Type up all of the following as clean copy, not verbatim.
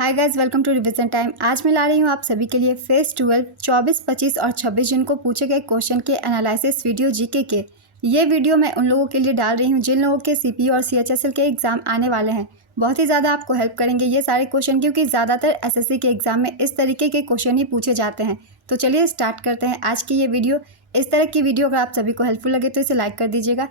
Hi guys, welcome to revision time. आज मैं ला रही हूँ आप सभी के लिए फेज 12 24, 25 और 26 जून को पूछे गए क्वेश्चन के एनालिसिस वीडियो जीके के। ये वीडियो मैं उन लोगों के लिए डाल रही हूँ जिन लोगों के सीपीयू और सीएचएसएल के एग्ज़ाम आने वाले हैं। बहुत ही ज़्यादा आपको हेल्प करेंगे ये सारे क्वेश्चन, क्योंकि ज़्यादातर एसएससी के एग्ज़ाम में इस तरीके के क्वेश्चन ही पूछे जाते हैं। तो चलिए स्टार्ट करते हैं आज की ये वीडियो। इस तरह की वीडियो अगर आप सभी को हेल्पफुल लगे तो इसे लाइक कर दीजिएगा,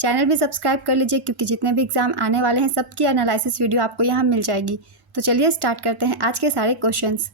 चैनल भी सब्सक्राइब कर लीजिए, क्योंकि जितने भी एग्ज़ाम आने वाले हैं सबकी एनालिसिस वीडियो आपको यहाँ मिल जाएगी। तो चलिए स्टार्ट करते हैं आज के सारे क्वेश्चंस।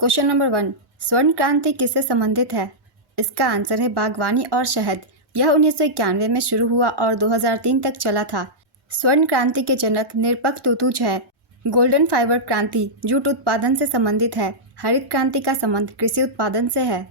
क्वेश्चन नंबर 1, स्वर्ण क्रांति किससे संबंधित है? इसका आंसर है बागवानी और शहद। यह 1991 में शुरू हुआ और 2003 तक चला था। स्वर्ण क्रांति के जनक निरपक्ष तुतुज है। गोल्डन फाइबर क्रांति जूट उत्पादन से संबंधित है। हरित क्रांति का संबंध कृषि उत्पादन से है।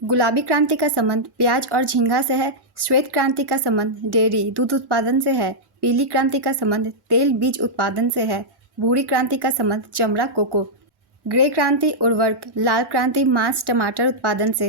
गुलाबी क्रांति का संबंध प्याज और झींगा से है। श्वेत क्रांति का संबंध डेयरी दूध उत्पादन से है। पीली क्रांति का संबंध तेल बीज उत्पादन से है। भूरी क्रांति का संबंध चमड़ा कोको। ग्रे क्रांति उर्वरक, लाल क्रांति मांस टमाटर उत्पादन से।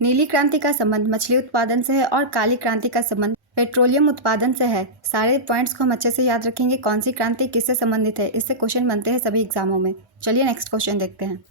नीली क्रांति का संबंध मछली उत्पादन से है और काली क्रांति का संबंध पेट्रोलियम उत्पादन से है। सारे पॉइंट्स को हम अच्छे से याद रखेंगे, कौन सी क्रांति किससे संबंधित है। इससे क्वेश्चन बनते हैं सभी एग्जामों में। चलिए नेक्स्ट क्वेश्चन देखते हैं।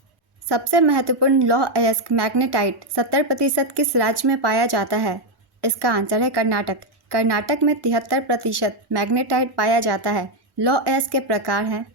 सबसे महत्वपूर्ण लौह अयस्क मैग्नेटाइट 70% किस राज्य में पाया जाता है? इसका आंसर है कर्नाटक। कर्नाटक में 73% मैग्नेटाइट पाया जाता है। लौह अयस्क के प्रकार हैं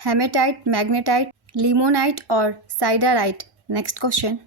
हेमेटाइट, मैग्नेटाइट, लिमोनाइट और साइडाराइट। Next question.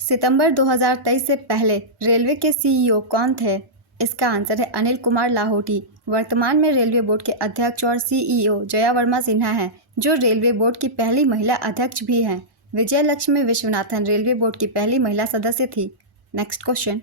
सितंबर 2023 से पहले रेलवे के सीईओ कौन थे? इसका आंसर है अनिल कुमार लाहोटी। वर्तमान में रेलवे बोर्ड के अध्यक्ष और सीईओ जया वर्मा सिन्हा हैं, जो रेलवे बोर्ड की पहली महिला अध्यक्ष भी हैं। विजय लक्ष्मी विश्वनाथन रेलवे बोर्ड की पहली महिला सदस्य थी। Next question.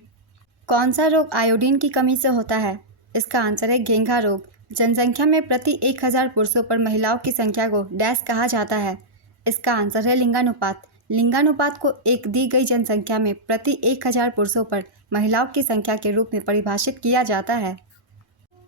कौन सा रोग आयोडीन की कमी से होता है? इसका आंसर है घेंघा रोग। जनसंख्या में प्रति 1000 पुरुषों पर महिलाओं की संख्या को डैश कहा जाता है? इसका आंसर है लिंगानुपात। लिंगानुपात को एक दी गई जनसंख्या में प्रति 1000 पुरुषों पर महिलाओं की संख्या के रूप में परिभाषित किया जाता है।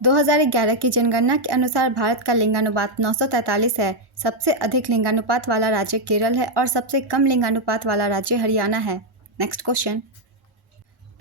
2011 की जनगणना के अनुसार भारत का लिंगानुपात 943 है। सबसे अधिक लिंगानुपात वाला राज्य केरल है और सबसे कम लिंगानुपात वाला राज्य हरियाणा है। Next question.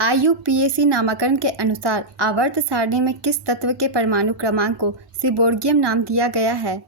IUPAC नामाकरण के अनुसार आवर्त सारणी में किस तत्व के परमाणु क्रमांक को सीबोर्गियम नाम दिया गया है?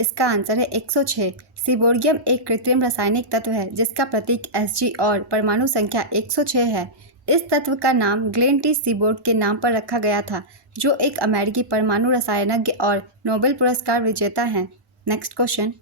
इसका आंसर है 106। सीबोर्गियम एक कृत्रिम रासायनिक तत्व है जिसका प्रतीक Sg और परमाणु संख्या 106 है। इस तत्व का नाम ग्लेन टी सीबोर्ग के नाम पर रखा गया था, जो एक अमेरिकी परमाणु रसायनज्ञ और नोबेल पुरस्कार विजेता हैं। Next question.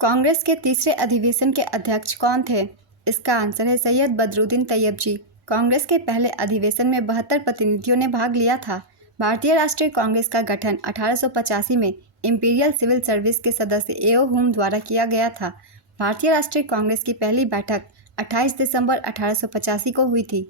कांग्रेस के तीसरे अधिवेशन के अध्यक्ष कौन थे? इसका आंसर है सैयद बदरुद्दीन तैयब जी। कांग्रेस के पहले अधिवेशन में 72 प्रतिनिधियों ने भाग लिया था। भारतीय राष्ट्रीय कांग्रेस का गठन 1885 में इंपीरियल सिविल सर्विस के सदस्य एओ हुम द्वारा किया गया था। भारतीय राष्ट्रीय कांग्रेस की पहली बैठक 28 दिसंबर 1885 को हुई थी।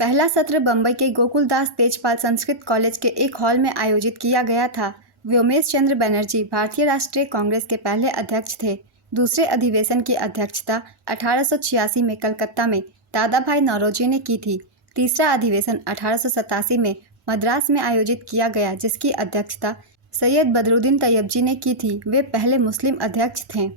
पहला सत्र बम्बई के गोकुलदास तेजपाल संस्कृत कॉलेज के एक हॉल में आयोजित किया गया था। व्योमेश चंद्र बनर्जी भारतीय राष्ट्रीय कांग्रेस के पहले अध्यक्ष थे। दूसरे अधिवेशन की अध्यक्षता 1886 में कलकत्ता में दादा भाई नौरोजी ने की थी। तीसरा अधिवेशन 1887 में मद्रास में आयोजित किया गया, जिसकी अध्यक्षता सैयद बदरुद्दीन तैयब जी ने की थी। वे पहले मुस्लिम अध्यक्ष थे।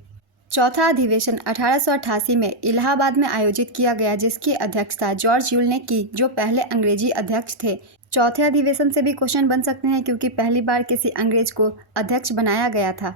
चौथा अधिवेशन 1888 में इलाहाबाद में आयोजित किया गया, जिसकी अध्यक्षता जॉर्ज यूल ने की, जो पहले अंग्रेजी अध्यक्ष थे। चौथे अधिवेशन से भी क्वेश्चन बन सकते हैं, क्योंकि पहली बार किसी अंग्रेज को अध्यक्ष बनाया गया था।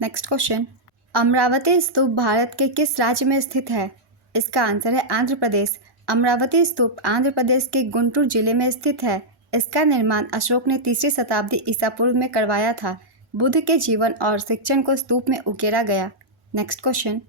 Next question. अमरावती स्तूप भारत के किस राज्य में स्थित है? इसका आंसर है आंध्र प्रदेश। अमरावती स्तूप आंध्र प्रदेश के गुंटूर जिले में स्थित है। इसका निर्माण अशोक ने 3री शताब्दी ईसा पूर्व में करवाया था। बुद्ध के जीवन और शिक्षण को स्तूप में उकेरा गया। Next question.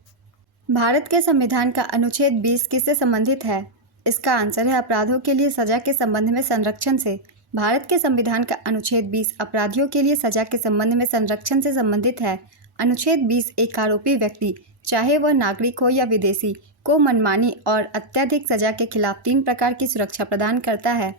भारत के संविधान का अनुच्छेद 20 किससे संबंधित है? इसका आंसर है अपराधों के लिए सजा के संबंध में संरक्षण से। भारत के संविधान का अनुच्छेद 20 अपराधियों के लिए सजा के संबंध में संरक्षण से संबंधित है। अनुच्छेद 20 एक आरोपी व्यक्ति, चाहे वह नागरिक हो या विदेशी, को मनमानी और अत्यधिक सजा के खिलाफ 3 प्रकार की सुरक्षा प्रदान करता है।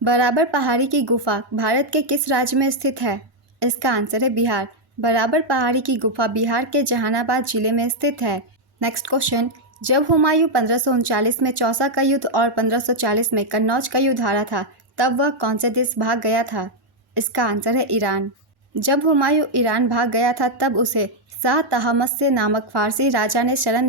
बराबर पहाड़ी की गुफा भारत के किस राज्य में स्थित है? इसका आंसर है बिहार। बराबर पहाड़ी की गुफा बिहार के जहानाबाद जिले में स्थित है। Next question. जब हुमायूं 1539 में चौसा का युद्ध और 1540 में कन्नौज का युद्ध हारा था, तब वह कौन से देश भाग गया था? इसका आंसर है ईरान। जब हुमायूं ईरान भाग गया था, तब उसे शाह तहमस नामक फारसी राजा ने शरण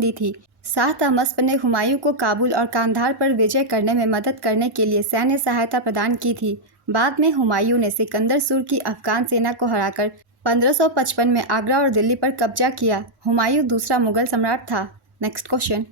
दी थी। शाह तहमस ने हुमायूं को काबुल और कांधार पर विजय करने में मदद करने के लिए सैन्य सहायता प्रदान की थी। बाद में हुमायूं ने सिकंदर सूर की अफगान सेना को हराकर 1555 में आगरा और दिल्ली पर कब्जा किया। हुमायूं दूसरा मुगल सम्राट था। Next question.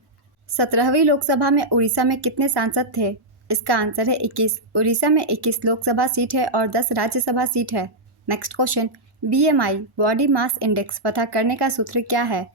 17वीं लोकसभा में उड़ीसा में कितने सांसद थे? इसका आंसर है 21। उड़ीसा में 21 लोकसभा सीट है और 10 राज्यसभा सीट है। Next question. BMI body mass index पता करने का सूत्र क्या है?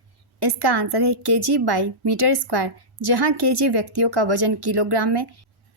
इसका आंसर है kg/मीटर², जहां kg व्यक्तियों का वजन किलोग्राम में,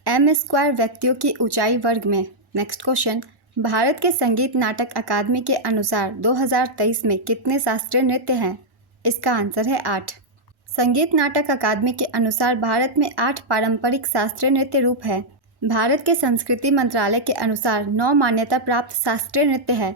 m² व्यक्तियों की ऊंचाई वर्ग में। Next question. भारत के संगीत नाटक अकादमी के अनुसार 2023 में कितने शास्त्रीय नृत्य हैं? इसका आंसर है 8। संगीत नाटक अकादमी के अनुसार भारत में 8 पारंपरिक शास्त्रीय नृत्य रूप है। भारत के संस्कृति मंत्रालय के अनुसार 9 मान्यता प्राप्त शास्त्रीय नृत्य है।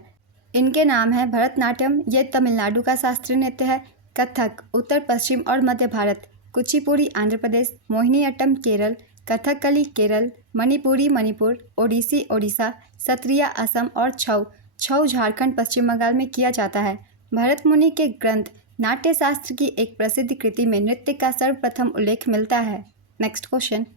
इनके नाम है भरतनाट्यम, ये तमिलनाडु का शास्त्रीय नृत्य है, कथक उत्तर पश्चिम और मध्य भारत, कुचिपुड़ी आंध्र प्रदेश, मोहिनीअट्टम केरल, कथकली केरल, मणिपुरी मणिपुर, ओडिसी ओडिशा, सत्रिया असम और छऊ झारखंड पश्चिम बंगाल में किया जाता है। भरत मुनि के ग्रंथ नाट्यशास्त्र की एक प्रसिद्ध कृति में नृत्य का सर्वप्रथम उल्लेख मिलता है। Next question.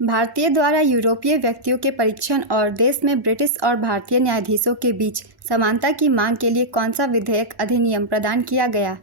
भारतीय द्वारा यूरोपीय व्यक्तियों के परीक्षण और देश में ब्रिटिश और भारतीय न्यायाधीशों के बीच समानता की मांग के लिए कौन सा विधेयक अधिनियम प्रदान किया गया?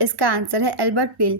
इसका आंसर है एल्बर्ट बिल।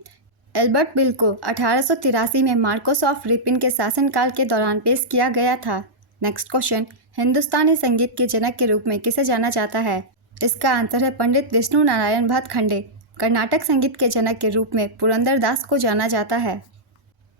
एल्बर्ट बिल को 1883 में मार्कोस ऑफ रिपिन के शासनकाल के दौरान पेश किया गया था। Next question. हिंदुस्तानी संगीत के जनक के रूप में किसे जाना जाता है? इसका आंसर है पंडित विष्णु नारायण भट्ट खंडे। कर्नाटक संगीत के जनक के रूप में पुरंदर दास को जाना जाता है।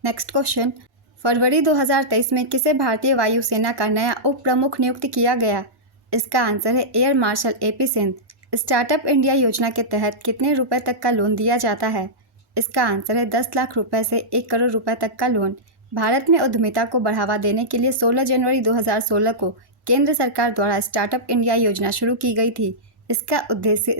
Next question. फरवरी 2023 में किसे भारतीय वायुसेना का नया उप प्रमुख नियुक्त किया गया? इसका आंसर है air marshal AP Singh. Startup India योजना के तहत कितने रुपए तक का लोन दिया जाता है? इसका आंसर है 10 लाख रुपए से 1 करोड़ रुपए तक का लोन। भारत में उद्यमिता को बढ़ावा देने के लिए 16 जनवरी 2016 को केंद्र सरकार द्वारा स्टार्टअप इंडिया योजना शुरू की गई थी। इसका उद्देश्य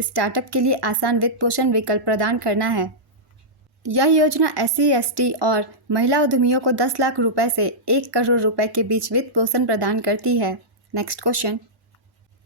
स्टार्टअप के लिए आसान वित्त पोषण विकल्प प्रदान करना है। यह योजना SC ST और महिला उद्यमियों को 10 लाख रुपए से 1 करोड़ रुपए के बीच वित्त पोषण प्रदान करती है। Next question.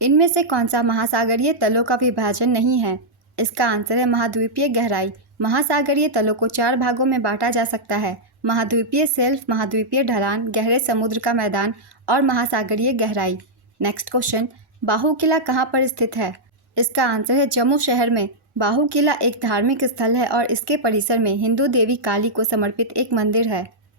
इनमें से कौन सा महासागरीय तलों का विभाजन नहीं है? इसका आंसर है महाद्वीपीय गहराई। महासागरीय तलों को 4 भागों में बांटा जा सकता है: महाद्वीपीय शेल्फ, महाद्वीपीय ढलान, गहरे समुद्र का मैदान और महासागरीय गहराई। Next question. बाहू किला कहाँ पर स्थित है? इसका आंसर है जम्मू शहर में। बाहू किला एक धार्मिक स्थल है और इसके परिसर में हिंदू देवी काली को समर्पित एक मंदिर है।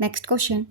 Next question.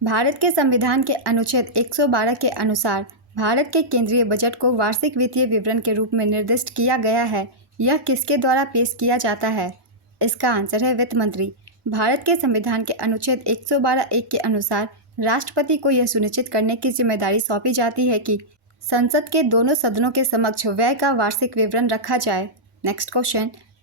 भारत के संविधान के अनुच्छेद 112 के अनुसार भारत के केंद्रीय बजट को वार्षिक वित्तीय विवरण के रूप में निर्दिष्ट किया गया है। यह किसके द्वारा पेश किया जाता है? इसका आंसर है वित्त मंत्री। भारत के संविधान के अनुच्छेद 112(1) के अनुसार राष्ट्रपति को यह सुनिश्चित करने की जिम्मेदारी सौंपी जाती है कि संसद के दोनों सदनों के समक्ष व्यय का वार्षिक विवरण रखा जाए। Next question.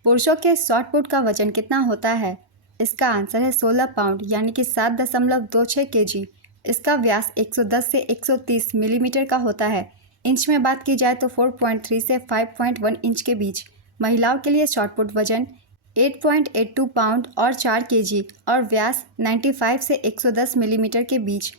पुरुषों के शॉट पुट का वजन कितना होता है? इसका आंसर है 16 पाउंड यानी कि 7.26 kg। इसका व्यास 110 से 130 मिलीमीटर का होता है। इंच में बात की जाए तो 4.3 से 5.1 इंच के बीच। महिलाओं के लिए शॉट पुट वजन 8.82 पाउंड और 4 kg और व्यास 95 से 110 मिलीमीटर के बीच।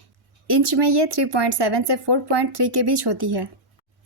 इंच में ये 3.7 से 4.3 के बीच होती है।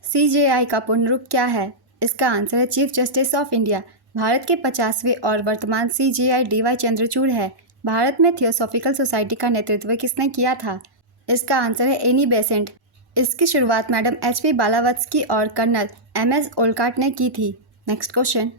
CJI का पूर्ण रूप क्या है? इसका आंसर है chief justice of India. Bharat के 50वें और वर्तमान CJI DY चंद्रचूड़ है। भारत में थियोसॉफिकल सोसाइटी का नेतृत्व किसने किया था? इसका आंसर है एनी बेसेंट। इसकी शुरुआत मैडम HP बालावत्स्की और कर्नल MS ओलकाट ने की थी। Next question.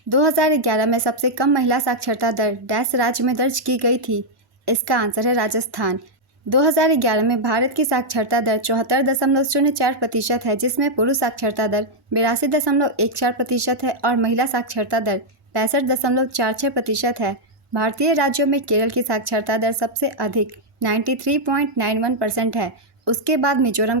2011 में सबसे कम महिला साक्षरता दर डैश राज्य में दर्ज की गई थी? इसका आंसर है राजस्थान। 2011 में भारत की साक्षरता दर 74.04% है, जिसमें पुरुष साक्षरता दर 82.14% है और महिला साक्षरता दर 65.46% है। भारतीय राज्यों में केरल की साक्षरता दर सबसे अधिक 93.91% है। उसके बाद मिजोरम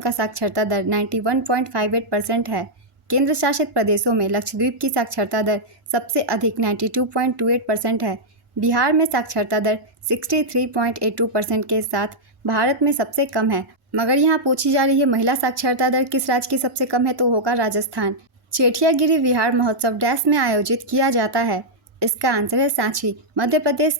का साक्षरता दर 91.58% है। केंद्र शासित प्रदेशों में लक्षद्वीप की साक्षरता दर सबसे अधिक 92.28% है। बिहार में साक्षरता दर 63.82% के साथ भारत में सबसे कम है। मगर यहाँ पूछी जा रही है महिला साक्षरता दर किस राज्य की सबसे कम है, तो होगा राजस्थान। चेठियागिरी विहार महोत्सव डैश में आयोजित किया जाता है? इसका आंसर है सांची। मध्य प्रदेश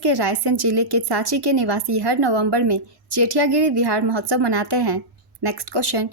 के रायसेन जिले के सांची के निवासी हर नवंबर में चेठियागिरी विहार महोत्सव मनाते हैं। Next question.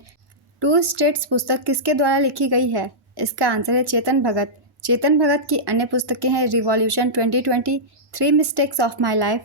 टू स्टेट्स पुस्तक किसके द्वारा लिखी गई है? इसका आंसर है चेतन भगत। चेतन भगत की अन्य पुस्तकें हैं revolution 2020, 3 mistakes of my life,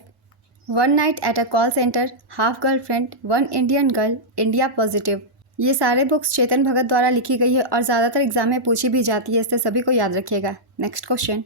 1 night at a call centre, half girlfriend, 1 Indian girl, India positive. ये सारे बुक्स चेतन भगत द्वारा लिखी गई है और ज़्यादातर एग्जाम में पूछी भी जाती है, इससे सभी को याद रखिएगा। नेक्स्ट क्वेश्चन,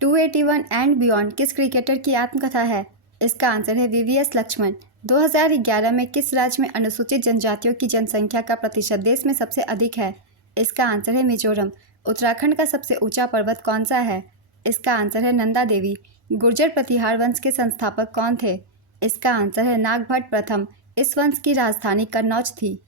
281 एंड बियॉन्ड किस क्रिकेटर की आत्मकथा है? इसका आंसर है वीवीएस लक्ष्मण। 2011 में किस राज्य में अनुसूचित जनजातियों की जनसंख्या का प्रतिशत देश में सबसे अधिक है? इसका आंसर है मिजोरम। उत्तराखंड का सबसे ऊंचा पर्वत कौन सा है? इसका आंसर है नंदा देवी। गुर्जर प्रतिहार वंश के संस्थापक कौन थे? इसका आंसर है नागभट्ट प्रथम। इस वंश की राजधानी कन्नौज थी।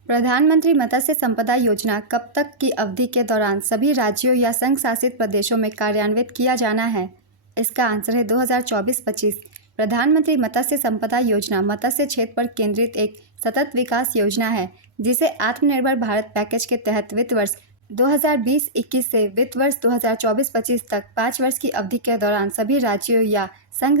प्रधानमंत्री मत्स्य संपदा योजना कब तक की अवधि के दौरान सभी राज्यों या संघ शासित प्रदेशों में कार्यान्वित किया जाना है? इसका आंसर है 2024-25। प्रधानमंत्री मत्स्य संपदा योजना मत्स्य क्षेत्र पर केंद्रित एक सतत विकास योजना है जिसे आत्मनिर्भर भारत पैकेज के तहत वित्त वर्ष 2020-21 से वित्त वर्ष 2024-25 तक 5 वर्ष की अवधि के दौरान सभी राज्यों या संघ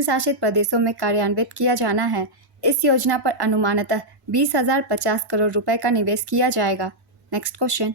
शासित प्रदेशों में कार्यान्वित किया जाना है। इस योजना पर अनुमानतः 20,050 करोड़ रुपए का निवेश किया जाएगा। नेक्स्ट क्वेश्चन,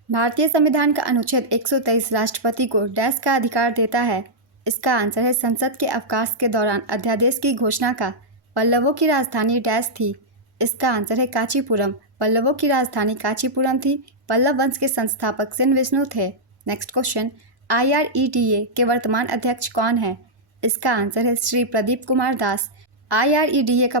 भारतीय संविधान का अनुच्छेद 123 राष्ट्रपति को डैश का अधिकार देता है? इसका आंसर है संसद के अवकाश के दौरान अध्यादेश की घोषणा का। पल्लवों की राजधानी डैश थी? इसका आंसर है कांचीपुरम। पल्लवों की राजधानी कांचीपुरम थी। पल्लव वंश के संस्थापक सिन विष्णु थे। नेक्स्ट क्वेश्चन, IREDA के वर्तमान अध्यक्ष कौन है? इसका आंसर है श्री प्रदीप कुमार दास। IREDA का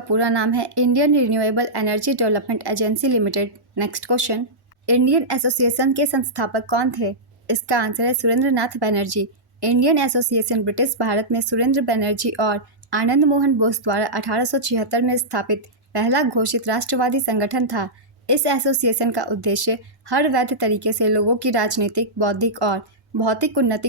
पूरा नाम है Indian renewable energy development agency limited. Next question, Indian association के संस्थापक कौन थे? इसका आंसर है Surendra Nath Banerjee. Indian association British Bharat में सुरेंद्र बनर्जी और आनंद मोहन बोस द्वारा 1876 में स्थापित पहला घोषित राष्ट्रवादी संगठन था। इस एसोसिएशन का उद्देश्य हर वैध तरीके से लोगों की राजनीतिक, बौद्धिक और भौतिक उन्नति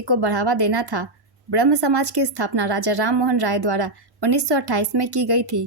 को बढ़ावा देना था। ब्रह्म समाज की स्थापना राजा राम मोहन राय द्वारा 1928 में की गई थी।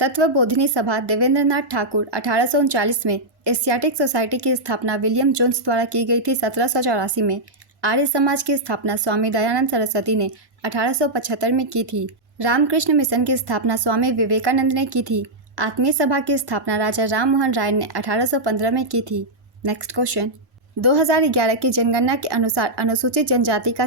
तत्वबोधिनी सभा देवेंद्रनाथ ठाकुर 1839 में। एशियाटिक सोसाइटी की स्थापना विलियम जोन्स द्वारा की गई थी 1784 में। आर्य समाज की स्थापना स्वामी दयानंद सरस्वती ने 1875 में की थी। रामकृष्ण मिशन की स्थापना स्वामी विवेकानंद ने की थी। आत्मीय सभा की स्थापना राजा राम मोहन राय ने 1815 में की थी। नेक्स्ट क्वेश्चन, 2011 की जनगणना के अनुसार अनुसूचित जनजाति का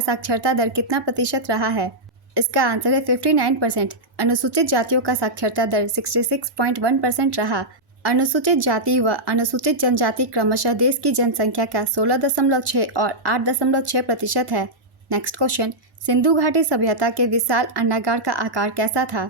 साक्षरता दर कितना प्रतिशत रहा है? इसका आंसर है 59%। अनुसूचित जातियों का साक्षरता दर 66.1% रहा। अनुसूचित जाति व अनुसूचित जनजाति क्रमशः देश की जनसंख्या का 16.6 और 8.6% है। नेक्स्ट क्वेश्चन, सिंधु घाटी सभ्यता के विशाल अन्नागार का आकार कैसा था?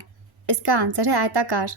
इसका आंसर है आयताकार।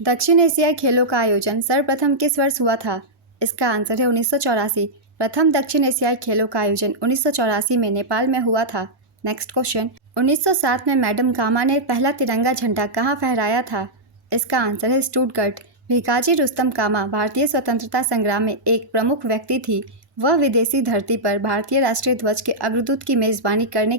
दक्षिण एशियाई खेलों का आयोजन सर्वप्रथम किस वर्ष हुआ था? इसका आंसर है 1984। प्रथम दक्षिण एशियाई खेलों का आयोजन 1984 में नेपाल में हुआ था। नेक्स्ट क्वेश्चन, 1907 में मैडम गामा ने पहला तिरंगा झंडा कहाँ फहराया था? इसका आंसर है स्टुटगर्ट। भिकाजी रुस्तम कामा भारतीय स्वतंत्रता संग्राम में एक प्रमुख व्यक्ति थी। वह विदेशी धरती पर भारतीय राष्ट्रीय ध्वज के अग्रदूत की मेजबानी करने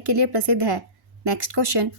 के लिए प्रसिद्ध है। Next question,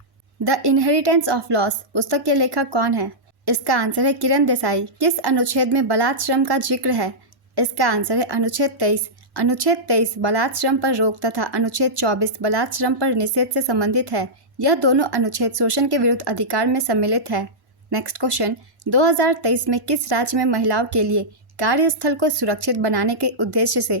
the inheritance of loss पुस्तक के लेखक कौन है? इसका आंसर है किरण देसाई। किस अनुच्छेद में बलात् श्रम का जिक्र है? इसका आंसर है अनुच्छेद 23। अनुच्छेद 23 बलात् श्रम पर रोक तथा अनुच्छेद 24 बलात् श्रम पर निषेध से संबंधित है। यह दोनों अनुच्छेद शोषण के विरुद्ध अधिकार में सम्मिलित है। नेक्स्ट क्वेश्चन, 2023 में किस राज्य में महिलाओं के लिए कार्यस्थल को सुरक्षित बनाने के उद्देश्य से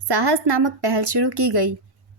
साहस नामक पहल शुरू की गई?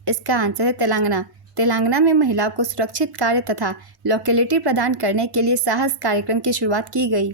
इसका आंसर है तेलंगाना। तेलंगाना में महिलाओं को सुरक्षित कार्य तथा लोकेलिटी प्रदान करने के लिए साहस कार्यक्रम की शुरुआत की गई।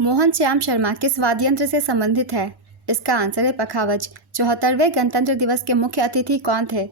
मोहन श्याम शर्मा किस वाद्य यंत्र से संबंधित है? इसका आंसर है पखावज। 74वें गणतंत्र दिवस के मुख्य अतिथि कौन थे?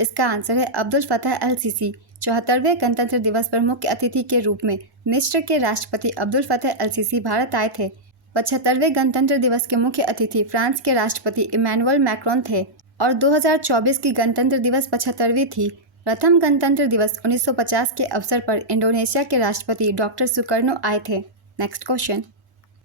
इसका आंसर है अब्दुल फतह अल सीसी। 74वें गणतंत्र दिवस पर मुख्य अतिथि के रूप में मिस्र के राष्ट्रपति अब्दुल फतह अल सीसी भारत आए थे। 75वें गणतंत्र दिवस के मुख्य अतिथि फ्रांस के राष्ट्रपति इमैनुअल मैक्रोन थे और 2024 की गणतंत्र दिवस 75वीं थी। प्रथम गणतंत्र दिवस 1950 के अवसर पर इंडोनेशिया के राष्ट्रपति डॉक्टर सुकर्नो आए थे। नेक्स्ट क्वेश्चन,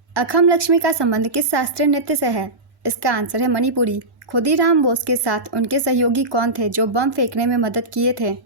अखम लक्ष्मी का संबंध किस शास्त्रीय नृत्य से है? इसका आंसर है मणिपुरी। खुदीराम बोस के साथ उनके सहयोगी कौन थे जो बम फेंकने में मदद किए थे?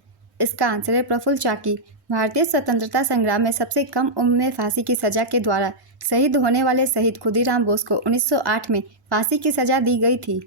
इसका आंसर है प्रफुल्ल चाकी। भारतीय स्वतंत्रता संग्राम में सबसे कम उम्र में फांसी की सजा के द्वारा शहीद होने वाले शहीद खुदीराम बोस को 1908 में फांसी की सजा दी गई थी।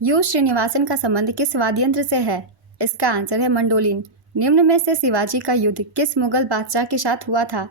यू श्रीनिवासन का संबंध किस वाद्य यंत्र से है? इसका आंसर है मंडोलिन। निम्न में से शिवाजी का युद्ध किस मुगल बादशाह के साथ हुआ था?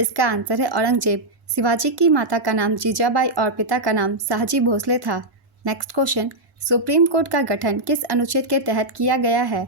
इसका आंसर है औरंगजेब। शिवाजी की माता का नाम जीजाबाई और पिता का नाम शाहजी भोसले था। नेक्स्ट क्वेश्चन, सुप्रीम कोर्ट का गठन किस अनुच्छेद के तहत किया गया है?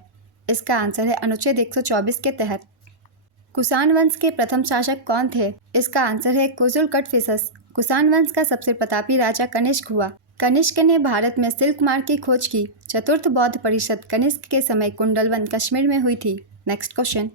इसका आंसर है अनुच्छेद 124 के तहत। कुषाण वंश के प्रथम शासक कौन थे? इसका आंसर है कुजुलकटफिसस। कुषाण वंश का सबसे प्रतापी राजा कनिष्क हुआ। कनिष्क ने भारत में सिल्क मार्ग की खोज की। चतुर्थ बौद्ध परिषद कनिष्क के समय कुंडलवन कश्मीर में हुई थी। नेक्स्ट क्वेश्चन,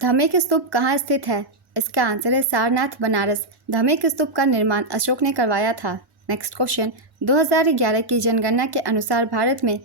धमेक स्तूप कहाँ स्थित है? इसका आंसर है सारनाथ, बनारस। धमेक स्तूप का निर्माण अशोक ने करवाया था। नेक्स्ट क्वेश्चन, 2011 की जनगणना के अनुसार भारत में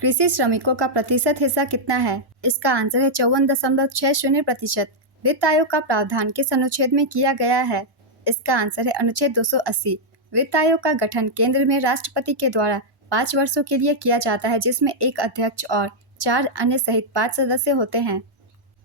कृषि श्रमिकों का प्रतिशत हिस्सा कितना है? इसका आंसर है 54.60%। वित्त आयोग का प्रावधान किस अनुच्छेद में किया गया है? इसका आंसर है अनुच्छेद 280। वित्त आयोग का गठन केंद्र में राष्ट्रपति के द्वारा 5 वर्षों के लिए किया जाता है, जिसमें एक अध्यक्ष और 4 अन्य सहित 5 सदस्य होते हैं।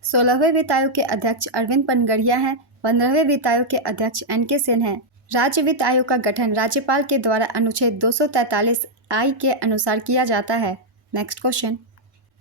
16वें वित्त आयोग के अध्यक्ष अरविंद पनगड़िया हैं। 15वें वित्त आयोग के अध्यक्ष NK सेन हैं। राज्य वित्त आयोग का गठन राज्यपाल के द्वारा अनुच्छेद 243I के अनुसार किया जाता है। नेक्स्ट क्वेश्चन,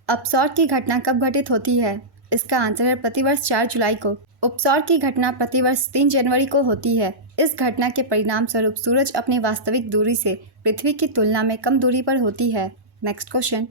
अपसौर की घटना कब घटित होती है? इसका आंसर है प्रतिवर्ष 4 जुलाई को। उपसौर की घटना प्रतिवर्ष 3 जनवरी को होती है। इस घटना के परिणाम स्वरूप सूरज अपनी वास्तविक दूरी से पृथ्वी की तुलना में कम दूरी पर होती है। नेक्स्ट क्वेश्चन,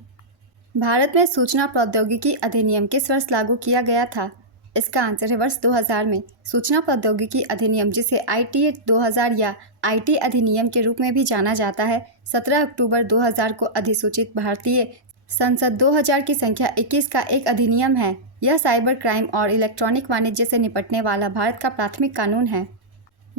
भारत में सूचना प्रौद्योगिकी अधिनियम किस वर्ष लागू किया गया था? इसका आंसर है वर्ष 2000 में। सूचना प्रौद्योगिकी अधिनियम, जिसे IT 2000 या IT अधिनियम के रूप में भी जाना जाता है, 17 अक्टूबर 2000 को अधिसूचित भारतीय संसद 2000 की संख्या 21 का एक अधिनियम है। यह साइबर क्राइम और इलेक्ट्रॉनिक वाणिज्य से निपटने वाला भारत का प्राथमिक कानून है।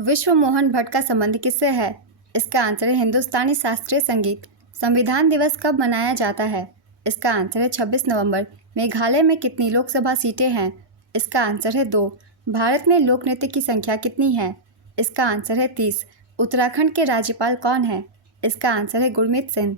विश्व मोहन भट्ट का संबंध किससे है? इसका आंसर है हिंदुस्तानी शास्त्रीय संगीत। संविधान दिवस कब मनाया जाता है? इसका आंसर है 26 नवंबर। मेघालय में कितनी लोकसभा सीटें हैं? इसका आंसर है 2। भारत में लोक नृत्य की संख्या कितनी है? इसका आंसर है 30। उत्तराखंड के राज्यपाल कौन है? इसका आंसर है गुरमीत सिंह।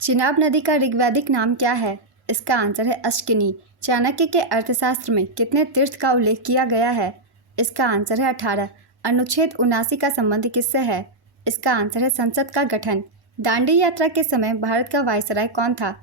चिनाब नदी का ऋग्वैदिक नाम क्या है? इसका आंसर है अश्किनी। चाणक्य के अर्थशास्त्र में कितने तीर्थ का उल्लेख किया गया है? इसका आंसर है 18। अनुच्छेद 79 का संबंध किससे है? इसका आंसर है संसद का गठन। दांडी यात्रा के समय भारत का वायसराय कौन था?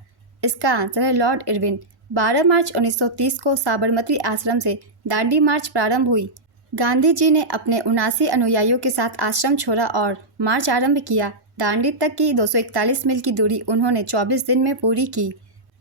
इसका आंसर है लॉर्ड इरविन। 12 मार्च 1930 को साबरमती आश्रम से दांडी मार्च प्रारंभ हुई। गांधी जी ने अपने 79 अनुयायियों के साथ आश्रम छोड़ा और मार्च आरंभ किया। दांडी तक की 241 मील की दूरी उन्होंने 24 दिन में पूरी की।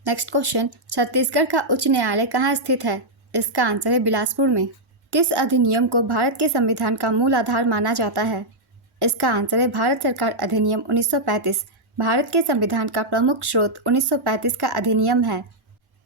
नेक्स्ट क्वेश्चन, छत्तीसगढ़ का उच्च न्यायालय कहाँ स्थित है? इसका आंसर है बिलासपुर में। किस अधिनियम को भारत के संविधान का मूल आधार माना जाता है? इसका आंसर है भारत सरकार अधिनियम 1935। भारत के संविधान का प्रमुख स्रोत 1935 का अधिनियम है।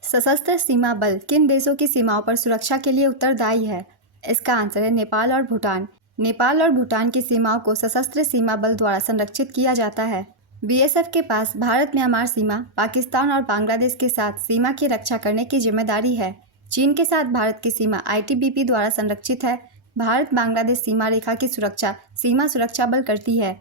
सशस्त्र सीमा बल किन देशों की सीमाओं पर सुरक्षा के लिए उत्तरदायी है? इसका आंसर है नेपाल और भूटान। नेपाल और भूटान की सीमाओं को सशस्त्र सीमा बल द्वारा संरक्षित किया जाता है। BSF के पास भारत म्यांमार सीमा, पाकिस्तान और बांग्लादेश के साथ सीमा की रक्षा करने की जिम्मेदारी है। चीन के साथ भारत की सीमा ITBP द्वारा संरक्षित है। भारत बांग्लादेश सीमा रेखा की सुरक्षा सीमा सुरक्षा बल करती है।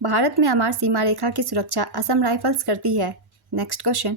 भारत म्यांमार सीमा रेखा की सुरक्षा असम राइफल्स करती है। नेक्स्ट क्वेश्चन,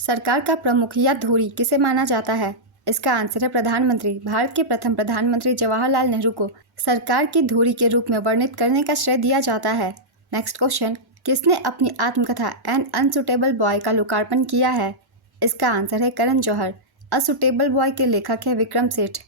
सरकार का प्रमुख या धुरी किसे माना जाता है? इसका आंसर है प्रधानमंत्री। भारत के प्रथम प्रधानमंत्री जवाहरलाल नेहरू को सरकार की धुरी के रूप में वर्णित करने का श्रेय दिया जाता है। नेक्स्ट क्वेश्चन, किसने अपनी आत्मकथा एन अनसुटेबल बॉय का लोकार्पण किया है? इसका आंसर है Karan Johar. A suitable boy के लेखक है विक्रम सेठ।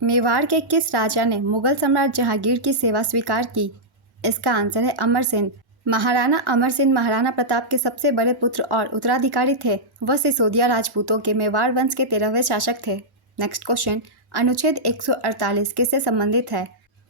मेवाड़ के किस राजा ने मुगल सम्राट जहांगीर की सेवा स्वीकार की? इसका आंसर है अमर सिंह। महाराणा अमर सिंह महाराणा प्रताप के सबसे बड़े पुत्र और उत्तराधिकारी थे। वह सिसोदिया राजपूतों के मेवाड़ वंश के 13वें शासक थे। नेक्स्ट क्वेश्चन, अनुच्छेद 148 किससे संबंधित है?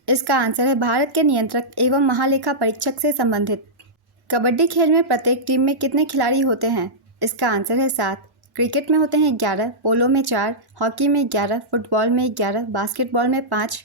इसका आंसर है भारत के नियंत्रक एवं महालेखा परीक्षक से संबंधित। कबड्डी खेल में प्रत्येक टीम में कितने खिलाड़ी होते हैं? इसका आंसर है 7। क्रिकेट में होते हैं 11, पोलो में 4, हॉकी में 11, फुटबॉल में 11, बास्केटबॉल में 5,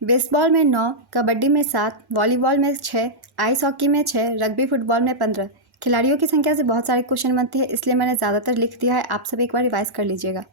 बेसबॉल में 9, कबड्डी में 7, वॉलीबॉल में 6, आइस हॉकी में 6, रग्बी फुटबॉल में 15। खिलाड़ियों की संख्या से बहुत सारे क्वेश्चन बनते हैं, इसलिए मैंने ज़्यादातर लिख दिया है। आप सब एक बार रिवाइज कर लीजिएगा।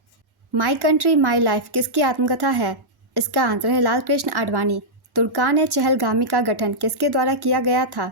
माई कंट्री माई लाइफ किसकी आत्मकथा है? इसका आंसर है लाल कृष्ण आडवाणी। तुर्कान चहलगामी का गठन किसके द्वारा किया गया था?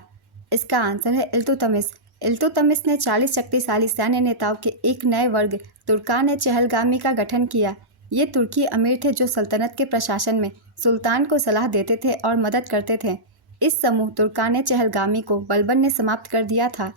इसका आंसर है इल्तुतमिश। इल्तुतमिश ने 40 शक्तिशाली सैन्य नेताओं के एक नए वर्ग तुर्कान चहलगामी का गठन किया। ये तुर्की अमीर थे जो सल्तनत के प्रशासन में सुल्तान को सलाह देते थे और मदद करते थे। इस समूह तुर्कान चहलगामी को बलबन ने समाप्त कर दिया था।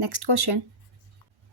नेक्स्ट क्वेश्चन,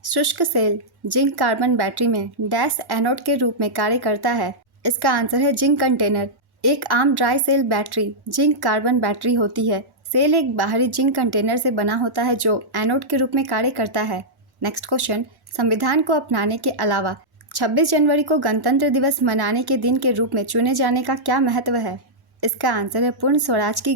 शुष्क सेल जिंक कार्बन बैटरी में डैश एनोड के रूप में कार्य करता है। इसका आंसर है जिंक कंटेनर। एक आम dry cell battery zinc carbon battery होती है। सेल एक बाहरी जिंक कंटेनर से बना होता है जो एनोड के रूप में कार्य करता है। नेक्स्ट क्वेश्चन, संविधान को अपनाने के अलावा 26 जनवरी को गणतंत्र दिवस मनाने के दिन के रूप में चुने जाने का क्या महत्व है? इसका आंसर है पूर्ण स्वराज की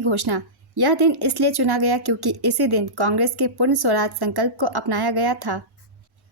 घोषणा। यह दिन इसलिए चुना गया क्योंकि इसी दिन कांग्रेस के पूर्ण स्वराज संकल्प को अपनाया गया था।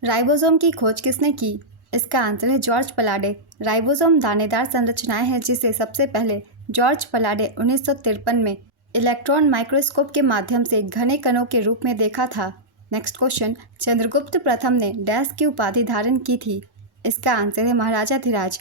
राइबोसोम की खोज किसने की? इसका आंसर है जॉर्ज पलाडे। राइबोसोम दानेदार संरचनाएं हैं जिसे सबसे पहले जॉर्ज पलाडे 1953 में इलेक्ट्रॉन माइक्रोस्कोप के माध्यम से घने कणों के रूप में देखा था। नेक्स्ट क्वेश्चन, चंद्रगुप्त प्रथम ने डैश की उपाधि धारण की थी? इसका आंसर है महाराजाधिराज।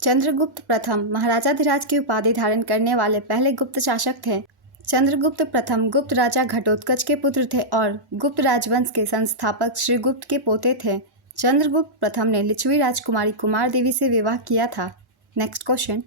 चंद्रगुप्त प्रथम महाराजाधिराज की उपाधि धारण करने वाले पहले गुप्त शासक थे। चंद्रगुप्त प्रथम गुप्त राजा घटोत्कच के पुत्र थे और गुप्त राजवंश के संस्थापक श्रीगुप्त के पोते थे। चंद्रगुप्त प्रथम ने लिच्छवी राजकुमारी कुमार देवी से विवाह किया था। नेक्स्ट क्वेश्चन,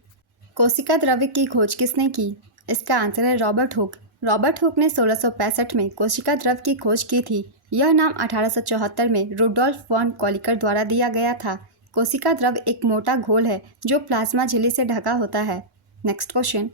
कोशिका द्रव्य की खोज किसने की? इसका आंसर है रॉबर्ट हुक। रॉबर्ट हुक ने 1665 में कोशिका द्रव्य की खोज की थी। यह नाम 1874 में रुडोल्फ वॉन कॉलिकर द्वारा दिया गया था। कोशिका द्रव्य एक मोटा घोल है जो प्लाज्मा झिल्ली से ढका होता है। नेक्स्ट क्वेश्चन,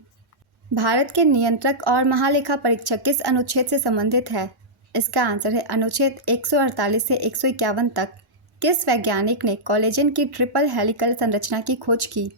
भारत के नियंत्रक और महालेखा परीक्षक किस अनुच्छेद से संबंधित है? इसका आंसर है अनुच्छेद 148 से 151 तक। किस वैज्ञानिक ने कोलेजन की ट्रिपल हेलिकल संरचना की खोज की?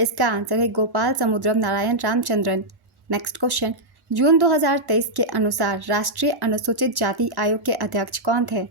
इसका आंसर है गोपाल समुद्रम नारायण रामचंद्रन। नेक्स्ट क्वेश्चन, जून 2023 के अनुसार राष्ट्रीय अनुसूचित जाति आयोग के अध्यक्ष कौन थे?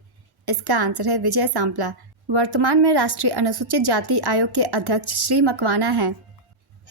इसका आंसर है विजय सांपला। वर्तमान में राष्ट्रीय अनुसूचित जाति आयोग के अध्यक्ष श्री मकवाना हैं।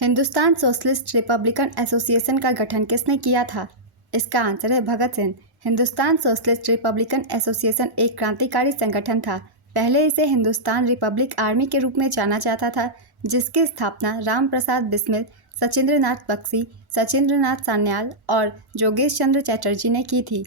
हिंदुस्तान सोशलिस्ट रिपब्लिकन एसोसिएशन का गठन किसने किया था? इसका आंसर है Bhagat Singh. Hindustan socialist republican association एक क्रांतिकारी संगठन था। पहले इसे हिंदुस्तान रिपब्लिक आर्मी के रूप में जाना जाता था, जिसकी स्थापना राम प्रसाद बिस्मिल, सचिंद्रनाथ बख्शी, सचिंद्रनाथ सान्याल और जोगेश चंद्र चैटर्जी ने की थी।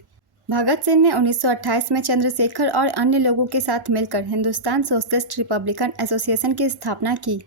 भगत सिंह ने 1928 में चंद्रशेखर और अन्य लोगों के साथ मिलकर हिंदुस्तान सोशलिस्ट रिपब्लिकन एसोसिएशन की स्थापना की।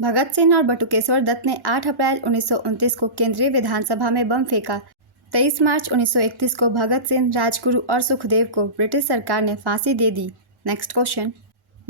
भगत सिंह और बटुकेश्वर दत्त ने 8 अप्रैल 1929 को केंद्रीय विधानसभा में बम फेंका। 23 मार्च 1931 को भगत सिंह, राजगुरु और सुखदेव को ब्रिटिश सरकार ने फांसी दे दी। नेक्स्ट क्वेश्चन,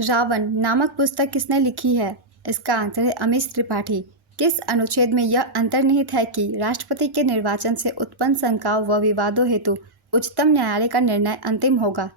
रावण नामक पुस्तक किसने लिखी है? इसका आंसर है अमीश त्रिपाठी। किस अनुच्छेद में यह अंतर्निहित है कि राष्ट्रपति के निर्वाचन से उत्पन्न शंकाओं व विवादों हेतु उच्चतम न्यायालय का निर्णय अंतिम होगा?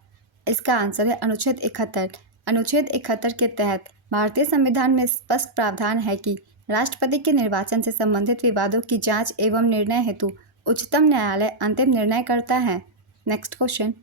इसका आंसर है अनुच्छेद 71। अनुच्छेद 71 के तहत भारतीय संविधान में स्पष्ट प्रावधान है कि राष्ट्रपति के निर्वाचन से संबंधित विवादों की जांच एवं निर्णय हेतु उच्चतम न्यायालय अंतिम निर्णय करता है। नेक्स्ट क्वेश्चन,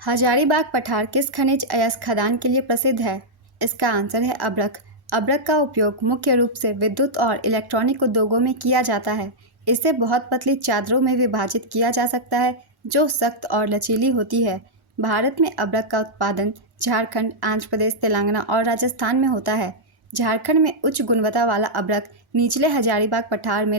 हजारीबाग पठार किस खनिज अयस्क खदान के लिए प्रसिद्ध है? इसका आंसर है अब्रक। अब्रक का उपयोग मुख्य रूप से विद्युत और इलेक्ट्रॉनिक उद्योगों में किया जाता है। इसे बहुत पतली चादरों में विभाजित किया जा सकता है जो सख्त और लचीली होती है। भारत में अब्रक का उत्पादन झारखंड, आंध्र प्रदेश, तेलंगाना और राजस्थान में होता है। झारखंड में उच्च गुणवत्ता वाला अब्रक निचले हजारीबाग पठार में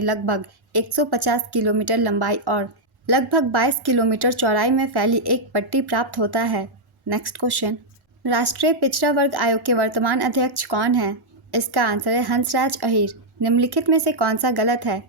लगभग 150 किलोमीटर लंबाई और लगभग 22 किलोमीटर चौड़ाई में फैली एक पट्टी प्राप्त होता है। नेक्स्ट क्वेश्चन, राष्ट्रीय पिछड़ा वर्ग आयोग के वर्तमान अध्यक्ष कौन है? इसका आंसर है हंसराज अहीर। निम्नलिखित में से कौन सा गलत है?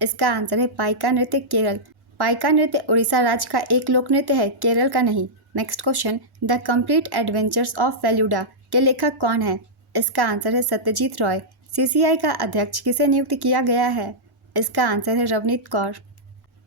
इसका आंसर है पाइका नृत्य केरल। पाइका नृत्य उड़ीसा राज्य का एक लोक नृत्य है, केरल का नहीं। Next question, the complete adventures of Feluda के लेखक कौन है? इसका आंसर है सत्यजीत रॉय। सीसीआई का अध्यक्ष किसे नियुक्त किया गया है? इसका आंसर है रवनीत कौर।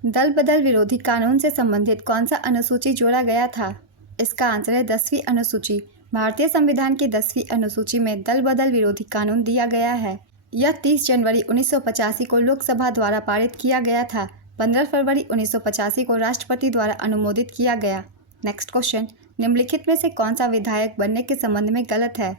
दल बदल विरोधी कानून से संबंधित कौन सा अनुसूची जोड़ा गया था? इसका आंसर है 10वीं अनुसूची। भारतीय संविधान की 10वीं अनुसूची में दल बदल विरोधी कानून दिया गया है। यह 30 जनवरी 1985 को लोकसभा द्वारा पारित किया गया था। 15 फरवरी 1985 को राष्ट्रपति द्वारा अनुमोदित किया गया। नेक्स्ट क्वेश्चन, निम्नलिखित में से कौन सा विधायक बनने के संबंध में गलत है?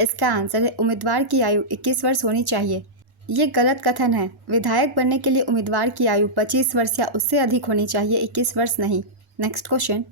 इसका आंसर है उम्मीदवार की आयु 21 वर्ष होनी चाहिए। ये गलत कथन है। विधायक बनने के लिए उम्मीदवार की आयु 25 वर्ष या उससे अधिक होनी चाहिए, 21 वर्ष नहीं। नेक्स्ट क्वेश्चन,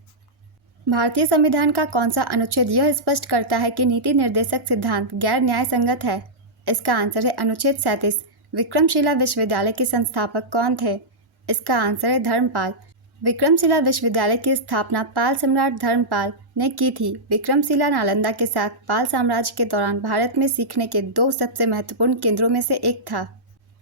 भारतीय संविधान का कौन सा अनुच्छेद यह स्पष्ट करता है कि नीति निर्देशक सिद्धांत गैर न्याय संगत है? इसका आंसर है अनुच्छेद 37। विक्रमशिला विश्वविद्यालय के संस्थापक कौन थे? इसका आंसर है धर्मपाल। विक्रमशिला विश्वविद्यालय की स्थापना पाल सम्राट धर्मपाल ने की थी। विक्रमशिला नालंदा के साथ पाल साम्राज्य के दौरान भारत में सीखने के 2 सबसे महत्वपूर्ण केंद्रों में से एक था।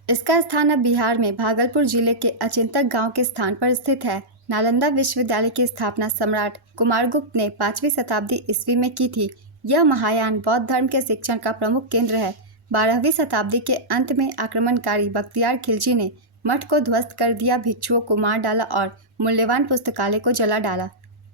इसका स्थान अब बिहार में भागलपुर जिले के अचिंतक गांव के स्थान पर स्थित है। नालंदा विश्वविद्यालय की स्थापना सम्राट कुमारगुप्त ने 5वीं शताब्दी ईस्वी में की थी। यह महायान बौद्ध धर्म के शिक्षण का प्रमुख केंद्र है। 12वीं शताब्दी के अंत में आक्रमणकारी बख्तियार खिलजी ने मठ को ध्वस्त कर दिया, भिक्षुओं को मार डाला और मूल्यवान पुस्तकालय को जला डाला।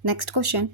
नेक्स्ट क्वेश्चन,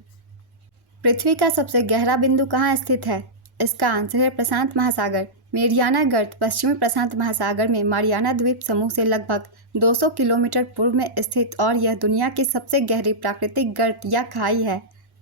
पृथ्वी का सबसे गहरा बिंदु कहाँ स्थित है? इसका आंसर है प्रशांत महासागर। मेरियाना गर्त पश्चिमी प्रशांत महासागर में मारियाना द्वीप समूह से लगभग 200 किलोमीटर पूर्व में स्थित और यह दुनिया की सबसे गहरी प्राकृतिक गर्त या खाई है।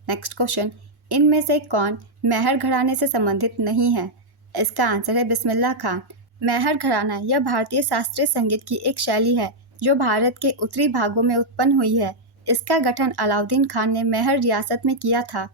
नेक्स्ट क्वेश्चन, इनमें से कौन मेहर घराने से संबंधित नहीं है? इसका आंसर है बिस्मिल्लाह खान। मेहर घराना यह भारतीय शास्त्रीय संगीत की एक शैली है जो भारत के उत्तरी भागों में उत्पन्न हुई है। इसका गठन अलाउद्दीन खान ने मेहर रियासत में किया था।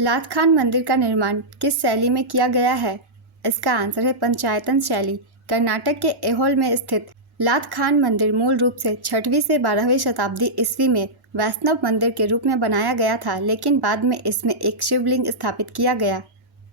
लात खान मंदिर का निर्माण किस शैली में किया गया है? इसका आंसर है पंचायतन शैली। कर्नाटक के ऐहोल में स्थित लात खान मंदिर मूल रूप से 6वीं से 12वीं शताब्दी ईस्वी में वैष्णव मंदिर के रूप में बनाया गया था, लेकिन बाद में इसमें एक शिवलिंग स्थापित किया गया।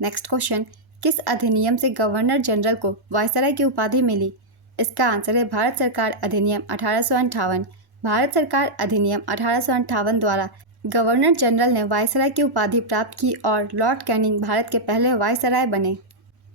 नेक्स्ट क्वेश्चन, किस अधिनियम से गवर्नर जनरल को वायसराय की उपाधि मिली? इसका आंसर है भारत सरकार अधिनियम 1858। भारत सरकार अधिनियम 1858 द्वारा गवर्नर जनरल ने वायसराय की उपाधि प्राप्त की और लॉर्ड कैनिंग भारत के पहले वायसराय बने।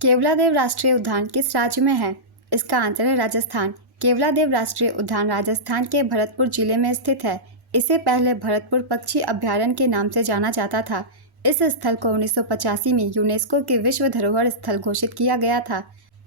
केवलादेव राष्ट्रीय उद्यान किस राज्य में है? इसका आंसर है राजस्थान। केवलादेव राष्ट्रीय उद्यान राजस्थान के भरतपुर जिले में स्थित है। इसे पहले भरतपुर पक्षी अभयारण्य के नाम से जाना जाता था। इस स्थल को 1985 में यूनेस्को के विश्व धरोहर स्थल घोषित किया गया था।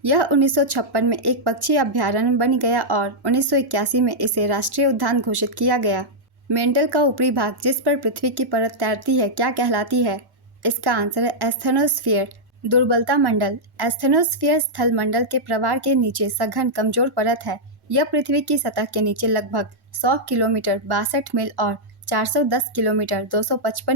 यह 1956 में एक पक्षी अभयारण्य बन गया और 1981 में इसे राष्ट्रीय उद्यान घोषित किया गया। मेंटल का ऊपरी भाग जिस पर पृथ्वी की परत तैरती है क्या कहलाती है? इसका आंसर है एस्थेनोस्फीयर। दुर्बलता मंडल। एस्थेनोस्फीयर स्थल मंडल के प्रवार के नीचे सघन कमजोर परत है। यह पृथ्वी की सतह के नीचे लगभग 100 किलोमीटर 62 मील और 410 किलोमीटर 255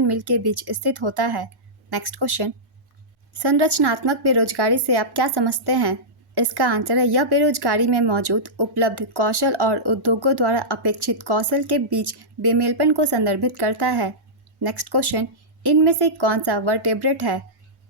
मील के बीच स्थित होता है। नेक्स्ट क्वेश्चन, संरचनात्मक बेरोजगारी से आप क्या समझते हैं? इसका आंसर है यह बेरोजगारी में मौजूद उपलब्ध कौशल और उद्योगों द्वारा अपेक्षित कौशल के बीच बेमेलपन को संदर्भित करता है। नेक्स्ट क्वेश्चन, इनमें से कौन सा वर्टेब्रेट है?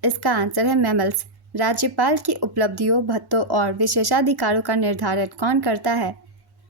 इसका आंसर है मैमल्स। राज्यपाल की उपलब्धियों, भत्तों और विशेषाधिकारों का निर्धारण कौन करता है?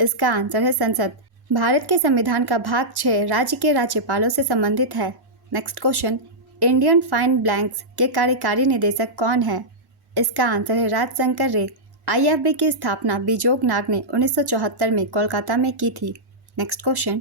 इसका आंसर है संसद। भारत के संविधान का भाग 6 राज्य के राज्यपालों से संबंधित है। Next question, Indian fine blanks के कार्यकारी निदेशक कौन है? इसका आंसर है राजशंकर रे। IFB की स्थापना बिजोग नाग ने 1974 में कोलकाता में की थी। नेक्स्ट क्वेश्चन,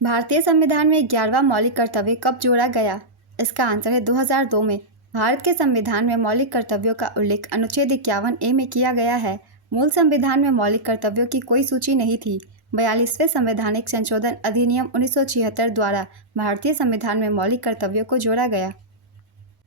भारतीय संविधान में 11वां मौलिक कर्तव्य कब जोड़ा गया? इसका आंसर है 2002 में। भारत के संविधान में मौलिक कर्तव्यों का उल्लेख अनुच्छेद 51A में किया गया है। मूल संविधान में मौलिक कर्तव्यों की कोई सूची नहीं थी। 42वें संवैधानिक संशोधन अधिनियम 1976 द्वारा भारतीय संविधान में मौलिक कर्तव्यों को जोड़ा गया।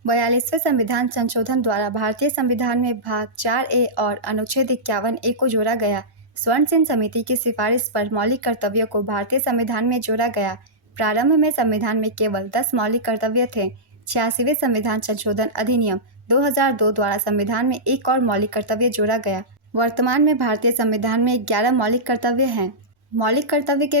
42वें संविधान संशोधन द्वारा भारतीय संविधान में भाग 4A और अनुच्छेद 51A को जोड़ा गया। स्वर्ण सिंह समिति की सिफारिश पर मौलिक कर्तव्यों को भारतीय संविधान में जोड़ा गया। प्रारंभ में संविधान में केवल 10 मौलिक कर्तव्य थे। 86वें संविधान संशोधन अधिनियम 2002 द्वारा संविधान में एक और मौलिक कर्तव्य जोड़ा गया। वर्तमान में भारतीय संविधान में 11 मौलिक कर्तव्य हैं। मौलिक कर्तव्य के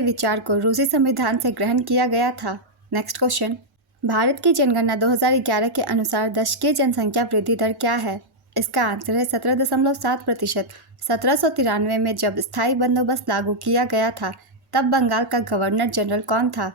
विचार को रूसी संविधान से ग्रहण किया गया था। नेक्स्ट क्वेश्चन, भारत की जनगणना 2011 के अनुसार दशकीय जनसंख्या वृद्धि दर क्या है? इसका आंसर है 17.7%। 1793 में जब स्थायी बंदोबस्त लागू किया गया था तब बंगाल का गवर्नर जनरल कौन था?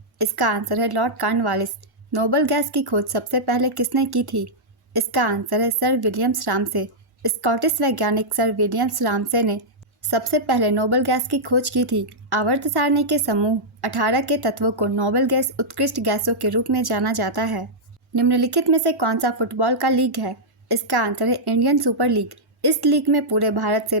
इसका आंसर है लॉर्ड कॉर्नवालिस। नोबल गैस की खोज सबसे पहले किसने की थी? इसका आंसर है सर विलियम्स रामसे। स्कॉटिश वैज्ञानिक सर विलियम्स रामसे ने सबसे पहले नोबल गैस की खोज की थी। आवर्त सारणी के समूह 18 के तत्वों को नोबल गैस उत्कृष्ट गैसों के रूप में जाना जाता है। निम्नलिखित में से कौन सा फुटबॉल का लीग है? इसका आंसर है इंडियन सुपर लीग। इस लीग में पूरे भारत से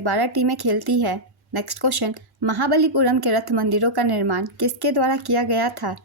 12 टीमें खेलती है। नेक्स्ट क्वेश्चन, महाबलीपुरम के रथ मंदिरों का निर्माण किसके द्वारा किया गया था?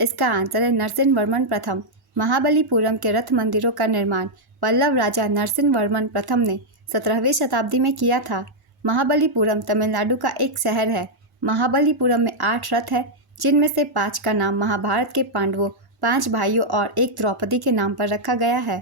इसका आंसर है नरसिंहवर्मन प्रथम। महाबलीपुरम के रथ मंदिरों का निर्माण पल्लव राजा नरसिंहवर्मन प्रथम ने 17वीं शताब्दी में किया था। महाबलीपुरम तमिलनाडु का एक शहर है। महाबलीपुरम में 8 रथ है, जिनमें से 5 का नाम महाभारत के पांडवों, 5 भाइयों और 1 द्रौपदी के नाम पर रखा गया है।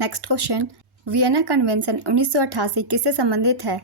नेक्स्ट क्वेश्चन, वियना कन्वेंशन 1988 किससे संबंधित है?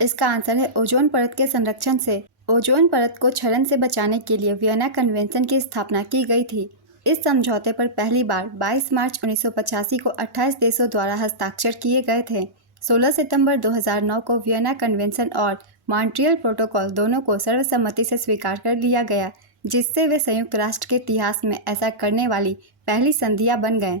इसका आंसर है ओजोन परत के संरक्षण से। ओजोन परत को क्षरण से बचाने के लिए वियना कन्वेंशन की स्थापना की गई थी। इस समझौते पर पहली बार 22 मार्च 1985 को 28 देशों द्वारा हस्ताक्षर किए गए थे। 16 सितंबर 2009 को वियना कन्वेंशन और मॉन्ट्रियल प्रोटोकॉल दोनों को सर्वसम्मति से स्वीकार कर लिया गया, जिससे वे संयुक्त राष्ट्र के इतिहास में ऐसा करने वाली पहली संधियां बन गए।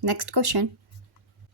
नेक्स्ट क्वेश्चन,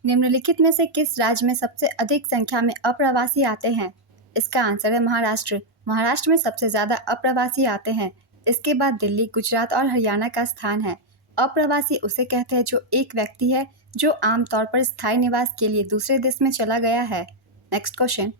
निम्नलिखित में से किस राज्य में सबसे अधिक संख्या में अप्रवासी आते हैं? इसका आंसर है महाराष्ट्र। महाराष्ट्र में सबसे ज़्यादा अप्रवासी आते हैं। इसके बाद दिल्ली, गुजरात और हरियाणा का स्थान है। अप्रवासी उसे कहते हैं जो एक व्यक्ति है जो आमतौर पर स्थायी निवास के लिए दूसरे देश में चला गया है? Next question.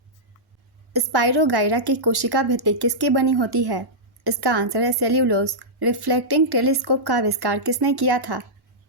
स्पाइरोगाइरा की कोशिका भित्ति किसकी बनी होती है? इसका आंसर है सेल्यूलोज। रिफ्लेक्टिंग टेलीस्कोप का आविष्कार किसने किया था?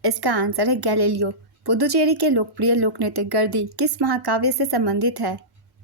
इसका आंसर है गैलीलियो। पुदुचेरी के लोकप्रिय लोकनृत्य गर्दी किस महाकाव्य से संबंधित है?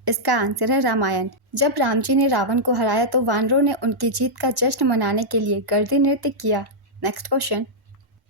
इसका आंसर है रामायण। जब राम जी ने रावण को हराया तो वानरों ने उनकी जीत का जश्न मनाने के लिए गर्दी नृत्य किया। Next question.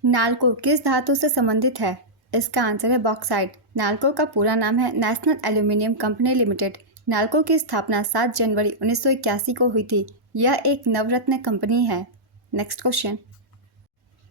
नालको किस धातु से संबंधित है? इसका आंसर है बॉक्साइट। नालको का पूरा नाम है national aluminium company limited. NALCO की स्थापना 7 जनवरी 1981 को हुई थी। यह एक नवरत्न कंपनी है। Next question.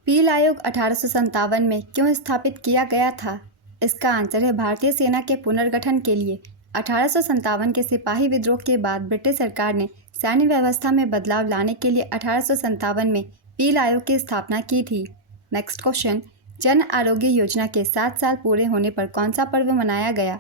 पील आयोग 1857 में क्यों स्थापित किया गया था? इसका आंसर है भारतीय सेना के पुनर्गठन के लिए। 1857 के सिपाही विद्रोह के बाद ब्रिटिश सरकार ने सैन्य व्यवस्था में बदलाव लाने के लिए 1857 में पील आयोग की स्थापना की थी। Next question. जन आरोग्य योजना के 7 साल पूरे होने पर कौन सा पर्व मनाया गया?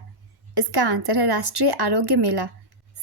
इसका आंसर है राष्ट्रीय आरोग्य मेला।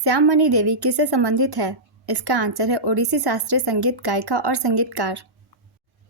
श्याममणि देवी किससे संबंधित है? इसका आंसर है ओडिसी शास्त्रीय संगीत गायिका और संगीतकार।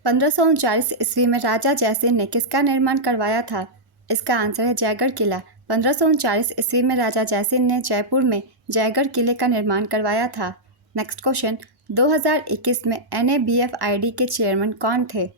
1539 ईस्वी में राजा जयसिंह ने किसका निर्माण करवाया था? इसका आंसर है जयगढ़ किला। 1539 ईस्वी में राजा जयसिंह ने जयपुर में जयगढ़ किले का निर्माण करवाया था। Next question. 2021 में NABFID के चेयरमैन कौन थे?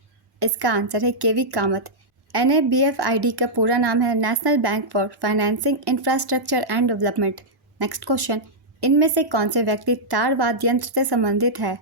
इसका आंसर है KV कामत। NABFID का पूरा नाम है national bank for financing infrastructure and development. Next question. इनमें से कौन से व्यक्ति तार वाद्य यंत्र से संबंधित है?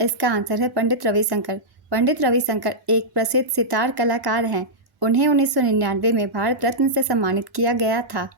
इसका आंसर है पंडित रविशंकर। पंडित रविशंकर एक प्रसिद्ध सितार कलाकार हैं। उन्हें 1999 में भारत रत्न से सम्मानित किया गया था।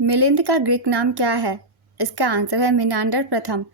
मिलिंद का ग्रीक नाम क्या है? इसका आंसर है मिनांडर प्रथम।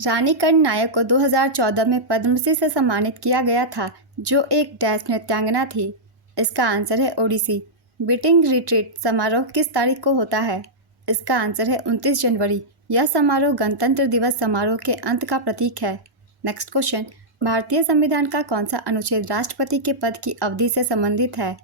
रानी कर्ण नायक को 2014 में पद्मश्री से सम्मानित किया गया था, जो एक डैश नृत्यांगना थी। इसका आंसर है ओडिसी। बीटिंग रिट्रीट समारोह किस तारीख को होता है? इसका आंसर है 29 जनवरी। यह समारोह गणतंत्र दिवस समारोह के अंत का प्रतीक है। Next question. भारतीय संविधान का कौन सा अनुच्छेद राष्ट्रपति के पद की अवधि से संबंधित है?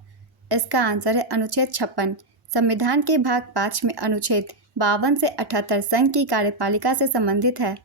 इसका आंसर है अनुच्छेद 56। संविधान के भाग 5 में अनुच्छेद 52 से 78 संघ की कार्यपालिका से संबंधित है।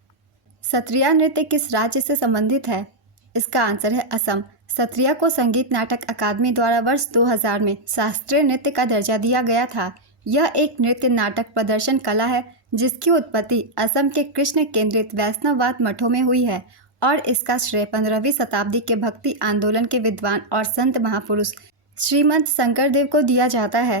सत्रिया नृत्य किस राज्य से संबंधित है? इसका आंसर है असम। सत्रिया को संगीत नाटक अकादमी द्वारा वर्ष 2000 में शास्त्रीय नृत्य का दर्जा दिया गया था। यह एक नृत्य नाटक प्रदर्शन कला है जिसकी उत्पत्ति असम के कृष्ण केंद्रित वैष्णववाद मठों में हुई है और इसका श्रेय 15वीं शताब्दी के भक्ति आंदोलन के विद्वान और संत महापुरुष श्रीमंत शंकरदेव को दिया जाता है।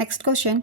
Next question.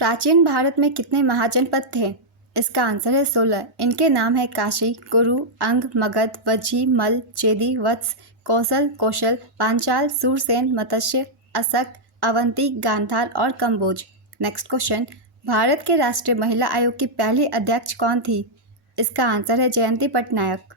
प्राचीन भारत में कितने महाजनपद थे? इसका आंसर है 16। इनके नाम है काशी, कुरु, अंग, मगध, वज्जी, मल, चेदी, वत्स, कौशल, कौशल, पांचाल, सूरसेन, मत्स्य, असक, अवंती, गांधार और कंबोज। Next question. भारत के राष्ट्रीय महिला आयोग की पहली अध्यक्ष कौन थी? इसका आंसर है जयंती पटनायक।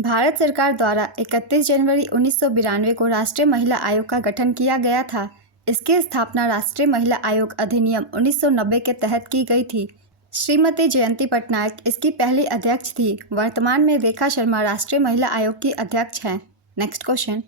भारत सरकार द्वारा 31 जनवरी 1992 को राष्ट्रीय महिला आयोग का गठन किया गया था। इसकी स्थापना राष्ट्रीय महिला आयोग अधिनियम 1990 के तहत की गई थी। श्रीमती जयंती पटनायक इसकी पहली अध्यक्ष थी। वर्तमान में रेखा शर्मा राष्ट्रीय महिला आयोग की अध्यक्ष हैं। Next question.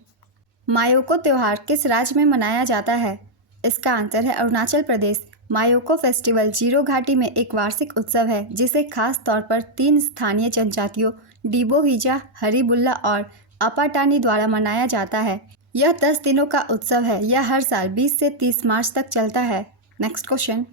मायोको त्यौहार किस राज्य में मनाया जाता है? इसका आंसर है अरुणाचल प्रदेश। मायोको फेस्टिवल जीरो घाटी में एक वार्षिक उत्सव है जिसे खास तौर पर 3 स्थानीय जनजातियों डिबोहिजा, हरिबुल्ला और अपाटानी द्वारा मनाया जाता है। यह 10 दिनों का उत्सव है। यह हर साल 20 से 30 मार्च तक चलता है। Next question.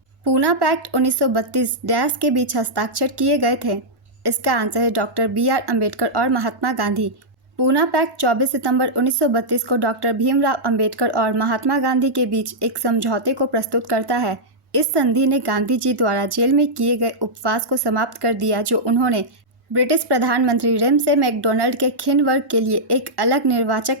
Poona pact 1932 dash के बीच हस्ताक्षर किए गए थे? इसका आंसर है डॉक्टर BR अम्बेडकर और महात्मा गांधी। पूना पैक्ट 24 सितंबर 1932 को डॉक्टर भीमराव अम्बेडकर और महात्मा गांधी के बीच एक समझौते को प्रस्तुत करता है। इस संधि ने गांधी जी द्वारा जेल में किए गए उपवास को समाप्त कर दिया, जो उन्होंने ब्रिटिश प्रधानमंत्री रेमसे मैकडोनाल्ड के खिन वर्ग के लिए एक अलग निर्वाचक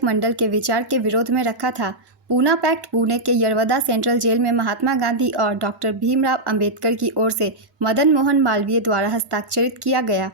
मंडल के विचार के विरोध में रखा था। पूना पैक्ट पुणे के यरवदा सेंट्रल जेल में महात्मा गांधी और डॉक्टर भीमराव अंबेडकर की ओर से मदन मोहन मालवीय द्वारा हस्ताक्षरित किया गया।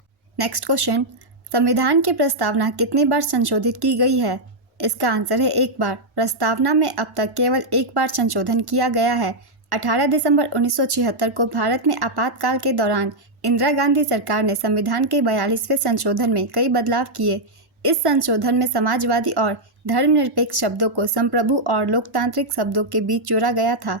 Next question. संविधान की प्रस्तावना कितनी बार संशोधित की गई है? इसका आंसर है 1 बार। प्रस्तावना में अब तक केवल 1 बार संशोधन किया गया है। 18 दिसंबर 1976 को भारत में आपातकाल के दौरान इंदिरा गांधी सरकार ने संविधान के 42वें संशोधन में कई बदलाव किए। इस संशोधन में समाजवादी और धर्मनिरपेक्ष शब्दों को संप्रभु और लोकतांत्रिक शब्दों के बीच जोड़ा गया था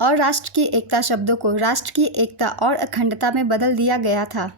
और राष्ट्र की एकता शब्दों को राष्ट्र की एकता और अखंडता में बदल दिया गया था।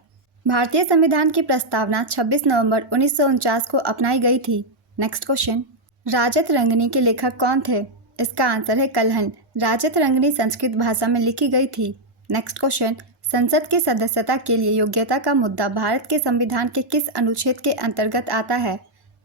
भारतीय संविधान की प्रस्तावना 26 नवंबर 1949 को अपनाई गई थी। Next question. राजत रंगनी के लेखक कौन थे? इसका आंसर है कल्हण। राजत रंगनी संस्कृत भाषा में लिखी गई थी। नेक्स्ट क्वेश्चन, संसद की सदस्यता के लिए योग्यता का मुद्दा भारत के संविधान के किस अनुच्छेद के अंतर्गत आता है?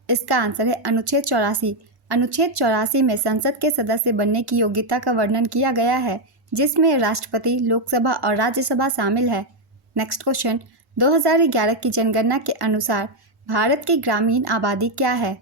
इसका आंसर है अनुच्छेद 84। अनुच्छेद 84 में संसद के सदस्य बनने की योग्यता का वर्णन किया गया है, जिसमें राष्ट्रपति, लोकसभा और राज्यसभा शामिल है। नेक्स्ट क्वेश्चन, 2011 की जनगणना के अनुसार भारत की ग्रामीण आबादी क्या है?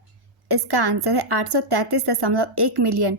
इसका आंसर है 833.1 मिलियन।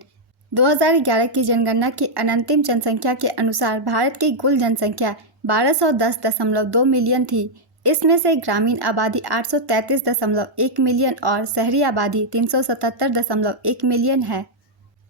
2011 की जनगणना की अंतिम जनसंख्या के अनुसार भारत की कुल जनसंख्या 1210.2 मिलियन थी। इसमें से ग्रामीण आबादी 833.1 मिलियन और शहरी आबादी 377.1 मिलियन है।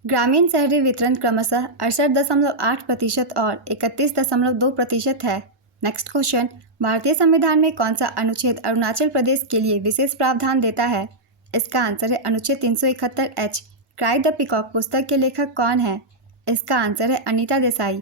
ग्रामीण शहरी वितरण क्रमशः 68.8% और 31.2% है। नेक्स्ट क्वेश्चन, भारतीय संविधान में कौन सा अनुच्छेद अरुणाचल प्रदेश के लिए विशेष प्रावधान देता है? इसका आंसर है अनुच्छेद 371H। क्राई द पिकॉक पुस्तक के लेखक कौन है? इसका आंसर है अनीता देसाई।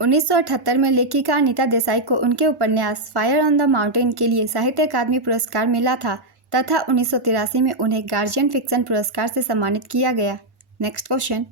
1978 में लेखिका अनीता देसाई को उनके उपन्यास फायर ऑन द माउंटेन के लिए साहित्य अकादमी पुरस्कार मिला था तथा 1983 में उन्हें गार्जियन फिक्शन पुरस्कार से सम्मानित किया गया। नेक्स्ट क्वेश्चन,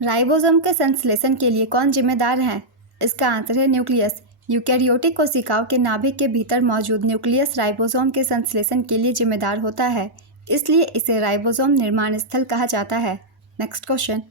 राइबोसोम के संश्लेषण के लिए कौन जिम्मेदार है? इसका आंसर है न्यूक्लियस। यूकैरियोटिक कोशिकाओं के नाभिक के भीतर मौजूद न्यूक्लियस राइबोसोम के संश्लेषण के लिए जिम्मेदार होता है, इसलिए इसे राइबोसोम निर्माण स्थल कहा जाता है। नेक्स्ट क्वेश्चन,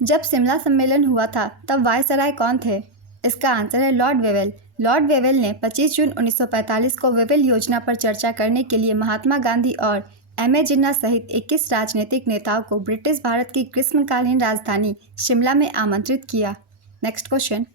जब शिमला सम्मेलन हुआ था तब वायसराय कौन थे? इसका आंसर है लॉर्ड वेवेल। लॉर्ड वेवेल ने 25 जून 1945 को वेवेल योजना पर चर्चा करने के लिए महात्मा गांधी और एम.ए. जिन्ना सहित 21 राजनीतिक नेताओं को ब्रिटिश भारत की ग्रीष्मकालीन राजधानी शिमला में आमंत्रित किया। नेक्स्ट क्वेश्चन,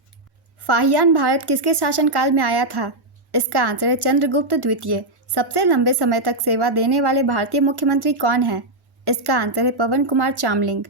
फाहियान भारत किसके शासनकाल में आया था? इसका आंसर है चंद्रगुप्त द्वितीय। सबसे लंबे समय तक सेवा देने वाले भारतीय मुख्यमंत्री कौन हैं? इसका आंसर है पवन कुमार चामलिंग।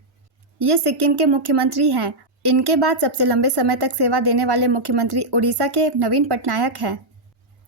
ये सिक्किम के मुख्यमंत्री हैं। इनके बाद सबसे लंबे समय तक सेवा देने वाले मुख्यमंत्री उड़ीसा के नवीन पटनायक हैं।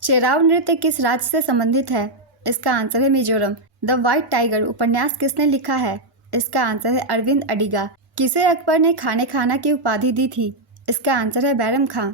चेराव नृत्य किस राज्य से संबंधित है? इसका आंसर है मिजोरम। द व्हाइट टाइगर उपन्यास किसने लिखा है? इसका आंसर है अरविंद अडिगा। किसे अकबर ने खाने खाना की उपाधि दी थी? इसका आंसर है बैरम खां।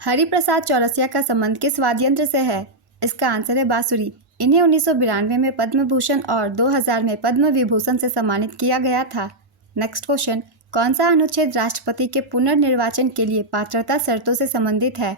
हरिप्रसाद चौरसिया का संबंध किस वाद्य यंत्र से है? इसका आंसर है बांसुरी। इन्हें 1992 में पद्म भूषण और 2000 में पद्म विभूषण से सम्मानित किया गया था। नेक्स्ट क्वेश्चन, कौन सा अनुच्छेद राष्ट्रपति के पुनर्निर्वाचन के लिए पात्रता शर्तों से संबंधित है?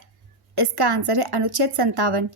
इसका आंसर है अनुच्छेद 57।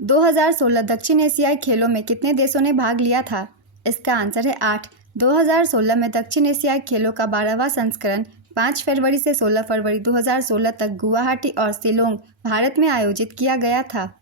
2016 दक्षिण एशियाई खेलों में कितने देशों ने भाग लिया था? इसका आंसर है 8। 2016 में दक्षिण एशियाई खेलों का 12वां संस्करण 5 फरवरी से 16 फरवरी 2016 तक गुवाहाटी और शिलोंग, भारत में आयोजित किया गया था।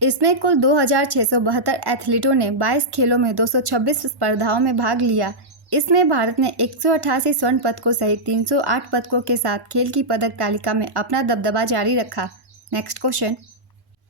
इसमें कुल 2672 एथलीटों ने 22 खेलों में 226 स्पर्धाओं में भाग लिया। इसमें भारत ने 188 स्वर्ण पदकों सहित 308 पदकों के साथ खेल की पदक तालिका में अपना दबदबा जारी रखा। नेक्स्ट क्वेश्चन,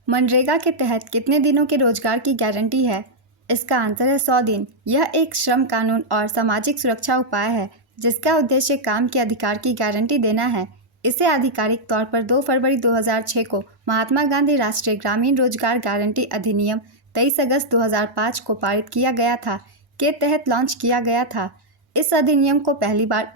मनरेगा के तहत कितने दिनों के रोजगार की गारंटी है? इसका आंसर है 100 दिन। यह एक श्रम कानून और सामाजिक सुरक्षा उपाय है जिसका उद्देश्य काम के अधिकार की गारंटी देना है। इसे आधिकारिक तौर पर 2 फरवरी 2006 को महात्मा गांधी राष्ट्रीय ग्रामीण रोजगार गारंटी अधिनियम 23 अगस्त 2005 को पारित किया गया था के तहत लॉन्च किया गया था। इस अधिनियम को पहली बार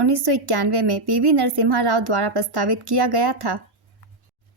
1991 में पी.वी. नरसिम्हा राव द्वारा प्रस्तावित किया गया था।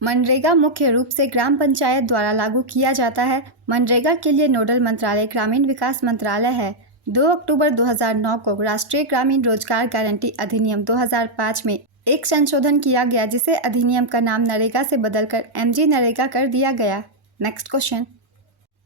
मनरेगा मुख्य रूप से ग्राम पंचायत द्वारा लागू किया जाता है। मनरेगा के लिए नोडल मंत्रालय ग्रामीण विकास मंत्रालय है। 2 अक्टूबर 2009 को राष्ट्रीय ग्रामीण रोजगार गारंटी अधिनियम 2005 में एक संशोधन किया गया जिसे अधिनियम का नाम नरेगा से बदलकर एमजी नरेगा कर दिया गया। नेक्स्ट क्वेश्चन,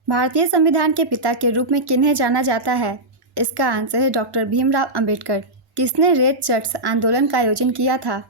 भारतीय संविधान के पिता के रूप में किन्हें जाना जाता है? इसका आंसर है डॉक्टर भीमराव अंबेडकर। किसने रेड शर्ट्स आंदोलन का आयोजन किया था?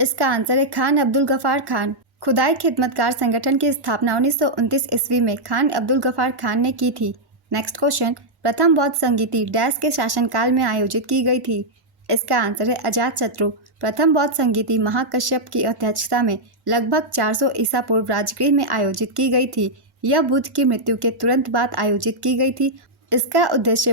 इसका आंसर है खान अब्दुल गफार खान। खुदाई खिदमतकार संगठन की स्थापना 1929 ईस्वी में खान अब्दुल गफार खान ने की थी। नेक्स्ट क्वेश्चन, प्रथम बौद्ध संगीति डैश के शासनकाल में आयोजित की गई थी? इसका आंसर है अजातशत्रु। प्रथम बौद्ध संगीति महाकश्यप की अध्यक्षता में लगभग 400 ईसा पूर्व राजगृह में आयोजित की गई थी। यह बुद्ध की मृत्यु के तुरंत बाद आयोजित की गई थी। इसका उद्देश्य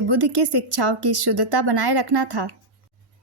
बुद्ध की शिक्षाओं की शुद्धता बनाए रखना था।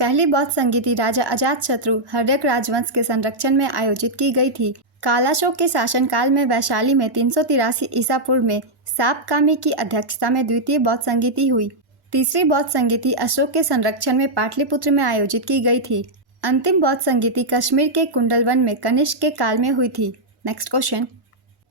पहली बौद्ध संगीति राजा अजातशत्रु हर्यक राजवंश के संरक्षण में आयोजित की गई थी। कालाशोक के शासनकाल में वैशाली में 383 ईसा पूर्व में सापकामी की अध्यक्षता में द्वितीय बौद्ध संगीति हुई। तीसरी बौद्ध संगीति अशोक के संरक्षण में पाटलिपुत्र में आयोजित की गई थी। अंतिम बौद्ध संगीति कश्मीर के कुंडलवन में कनिष्क के काल में हुई थी। नेक्स्ट क्वेश्चन,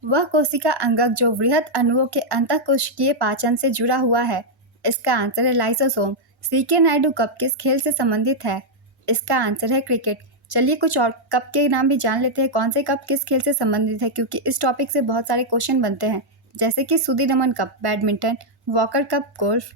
वह कोशिका अंगक जो वृहद अणुओं के अंतःकोशिकीय पाचन से जुड़ा हुआ है? इसका आंसर है लाइसोसोम। सीके नायडू कप किस खेल से संबंधित है? इसका आंसर है क्रिकेट। चलिए कुछ और कप के नाम भी जान लेते हैं, कौन से कप किस खेल से संबंधित है, क्योंकि इस टॉपिक से बहुत सारे क्वेश्चन बनते हैं। जैसे कि Sudirman Cup badminton, Walker Cup golf,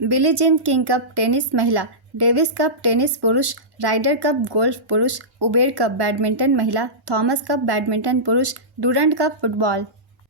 Billie Jean King Cup tennis महिला, डेविस कप टेनिस पुरुष, राइडर कप गोल्फ पुरुष, उबेर कप बैडमिंटन महिला, थॉमस कप बैडमिंटन पुरुष, Durand Cup football,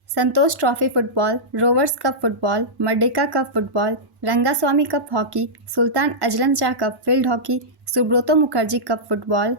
Santosh Trophy football, Rovers Cup football, Merdeka Cup football, Rangaswamy Cup hockey, Sultan Azlan Shah Cup field hockey, Subroto Mukherjee Cup football,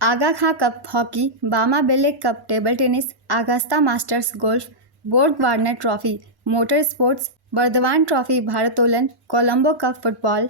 Aga Khan Cup hockey, Bama Belek Cup table tennis, Augusta Masters golf, बोर्ग Warner Trophy motor sports, Burdwan Trophy भारोत्तोलन, Colombo Cup football,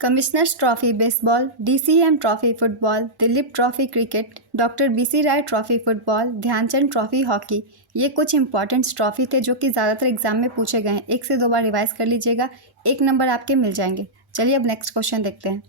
Commissioners Trophy baseball, DCM Trophy football, Duleep Trophy cricket, doctor BC Roy Trophy football, Dhyan Chand Trophy hockey. ये कुछ important trophy थे जो कि ज़्यादातर exam में पूछे गए हैं। 1 से 2 बार रिवाइज कर लीजिएगा, 1 नंबर आपके मिल जाएंगे। चलिए अब नेक्स्ट क्वेश्चन देखते हैं।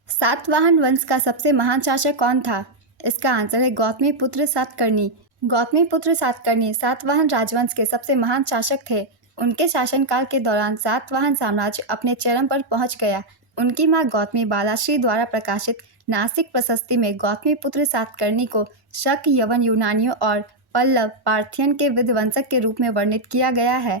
सातवाहन वंश का सबसे महान शासक कौन था? इसका आंसर है गौतमीपुत्र सातकर्णी। गौतमीपुत्र सातकर्णी सातवाहन राजवंश के सबसे महान शासक थे। उनके शासनकाल के दौरान सातवाहन साम्राज्य अपने चरम पर पहुंच गया। उनकी मां गौतमी बालाश्री द्वारा प्रकाशित नासिक प्रशस्ति में गौतमीपुत्र सातकर्णी को शक, यवन यूनानियों और पल्लव पार्थियन के विध्वंसक के रूप में वर्णित किया गया है।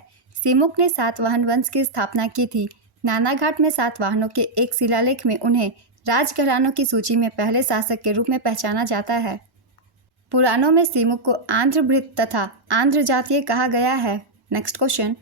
सिमुक ने सातवाहन वंश की स्थापना की थी। नानाघाट में सातवाहनों के एक शिलालेख में उन्हें राजघरानों की सूची में पहले शासक के रूप में पहचाना जाता है। पुराणों में सिमुक को आंध्रभृत तथा आंध्र जातीय कहा गया है। नेक्स्ट क्वेश्चन,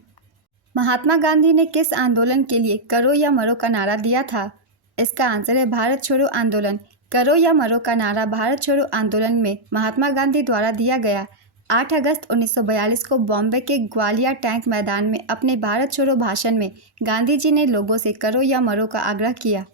महात्मा गांधी ने किस आंदोलन के लिए करो या मरो का नारा दिया था? इसका आंसर है भारत छोड़ो आंदोलन। करो या मरो का नारा भारत छोड़ो आंदोलन में महात्मा गांधी द्वारा दिया गया। 8 अगस्त 1942 को बॉम्बे के ग्वालियर टैंक मैदान में अपने भारत छोड़ो भाषण में गांधी जी ने लोगों से करो या मरो का आग्रह किया।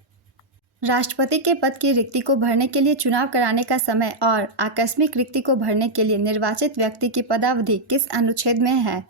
राष्ट्रपति के पद की रिक्ति को भरने के लिए चुनाव कराने का समय और आकस्मिक रिक्ति को भरने के लिए निर्वाचित व्यक्ति की पदावधि किस अनुच्छेद में है?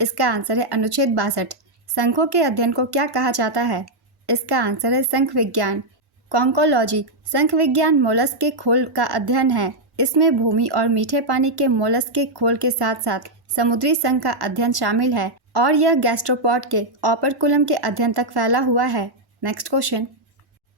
इसका आंसर है अनुच्छेद 62। शंखों के अध्ययन को क्या कहा जाता है? इसका आंसर है शंख विज्ञान। कॉन्कोलॉजी शंख विज्ञान मोलस्क के खोल का अध्ययन है। इसमें भूमि और मीठे पानी के मोलस्क के खोल के साथ साथ समुद्री शंख का अध्ययन शामिल है और यह गैस्ट्रोपॉड के ऑपरकुलम के अध्ययन तक फैला हुआ है। नेक्स्ट क्वेश्चन,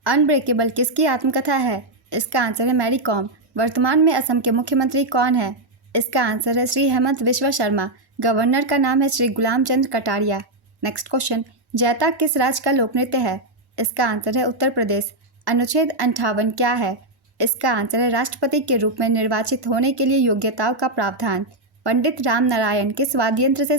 अनब्रेकेबल किसकी आत्मकथा है? इसका आंसर है मैरी कॉम। वर्तमान में असम के मुख्यमंत्री कौन है? इसका आंसर है श्री हेमंत बिश्वा शर्मा। गवर्नर का नाम है श्री गुलाम चंद कटारिया। नेक्स्ट क्वेश्चन, जैता किस राज्य का लोकनृत्य है? इसका आंसर है उत्तर प्रदेश। अनुच्छेद 58 क्या है? इसका आंसर है राष्ट्रपति के रूप में निर्वाचित होने के लिए योग्यताओं का प्रावधान। पंडित राम नारायण किस वाद्य यंत्र से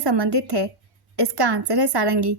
संबंधित थे? इसका आंसर है सारंगी।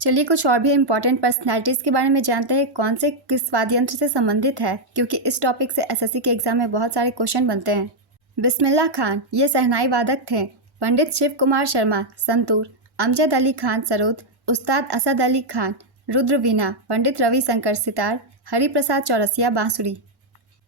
चलिए कुछ और भी इम्पोर्टेंट पर्सनैलिटीज़ के बारे में जानते हैं, कौन से किस वाद्य यंत्र से संबंधित है, क्योंकि इस टॉपिक से एसएससी के एग्जाम में बहुत सारे क्वेश्चन बनते हैं। बिस्मिल्लाह खान ये शहनाई वादक थे। पंडित शिव कुमार शर्मा संतूर, अमजद अली खान सरोद, उस्ताद असद अली खान रुद्र वीणा, पंडित रविशंकर सितार, हरिप्रसाद चौरसिया बांसुरी,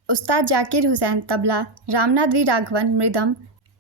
Ustad Zakir Hussain tabla, Ramnath V Raghavan mridangam,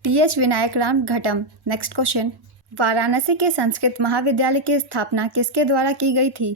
TH Vinayak Ram ghatam. Next question, Varanasi के संस्कृत महाविद्यालय की स्थापना किसके द्वारा की गई थी?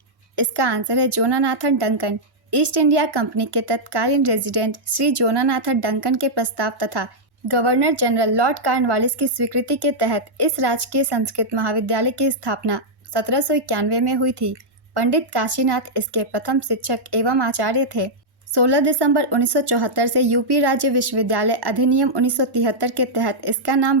इसका आंसर है जोनानाथन डंकन। ईस्ट इंडिया कंपनी के तत्कालीन रेजिडेंट श्री जोनानाथन डंकन के प्रस्ताव तथा गवर्नर जनरल लॉर्ड कॉर्नवालिस की स्वीकृति के तहत इस राजकीय संस्कृत महाविद्यालय की स्थापना 1791 में हुई थी। पंडित काशीनाथ इसके प्रथम शिक्षक एवं आचार्य थे। 16 दिसंबर 1974 से यूपी राज्य विश्वविद्यालय अधिनियम 1973 के तहत इसका नाम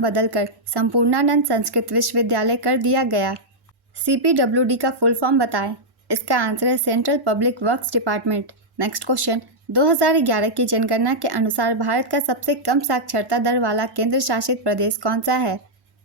बदलकर संपूर्णानंद संस्कृत विश्वविद्यालय कर दिया गया। CPWD का फुल फॉर्म बताएं। इसका आंसर है central public works department. Next question, 2011 की जनगणना के अनुसार भारत का सबसे कम साक्षरता दर वाला केंद्र शासित प्रदेश कौन सा है?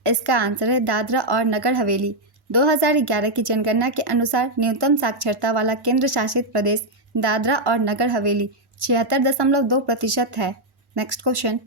इसका आंसर है दादरा और नगर हवेली। 2011 की जनगणना के अनुसार न्यूनतम साक्षरता वाला केंद्र शासित प्रदेश दादरा और नगर हवेली 76.2% है। नेक्स्ट क्वेश्चन,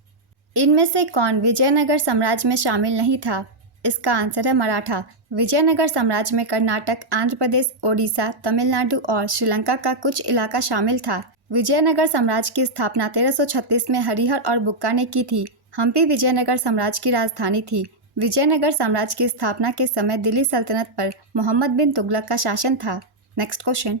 इनमें से कौन विजयनगर साम्राज्य में शामिल नहीं था? इसका आंसर है मराठा। विजयनगर साम्राज्य में कर्नाटक, आंध्र प्रदेश, ओडिशा, तमिलनाडु और श्रीलंका का कुछ इलाका शामिल था। विजयनगर साम्राज्य की स्थापना 1336 में हरिहर और बुक्का ने की थी। हम्पी विजयनगर साम्राज्य की राजधानी थी। विजयनगर साम्राज्य की स्थापना के समय दिल्ली सल्तनत पर मोहम्मद बिन तुगलक का शासन था। नेक्स्ट क्वेश्चन,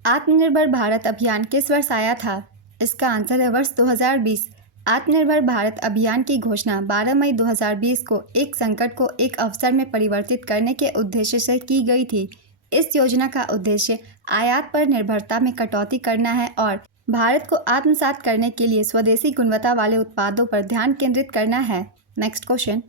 आत्मनिर्भर भारत अभियान किस वर्ष आया था? इसका आंसर है वर्ष 2020। आत्मनिर्भर भारत अभियान की घोषणा 12 मई 2020 को एक संकट को एक अवसर में परिवर्तित करने के उद्देश्य से की गई थी। इस योजना का उद्देश्य आयात पर निर्भरता में कटौती करना है और भारत को आत्मसात करने के लिए स्वदेशी गुणवत्ता वाले उत्पादों पर ध्यान केंद्रित करना है। नेक्स्ट क्वेश्चन,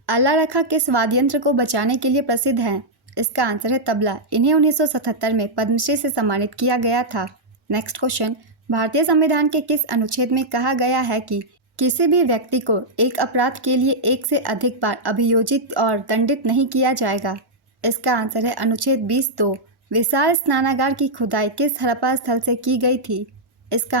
अल्लाह रखा किस वाद्य यंत्र को बजाने के लिए प्रसिद्ध है? इसका आंसर है तबला। इन्हें 1977 में पद्मश्री से सम्मानित किया गया था। नेक्स्ट क्वेश्चन, भारतीय संविधान के किस अनुच्छेद में कहा गया है कि किसी भी व्यक्ति को एक अपराध के लिए एक से अधिक बार अभियोजित और दंडित नहीं किया जाएगा? इसका आंसर है अनुच्छेद 20(2). विशाल स्नानागार की खुदाई किस हड़प्पा स्थल से की गई थी? इसका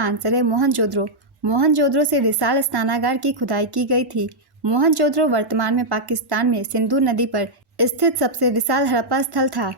आंसर है मोहनजोदड़ो। मोहनजोदड़ो से विशाल स्नानागार की खुदाई की गई थी। मोहनजोदड़ो वर्तमान में पाकिस्तान में सिंधु नदी पर स्थित सबसे विशाल हड़प्पा स्थल था।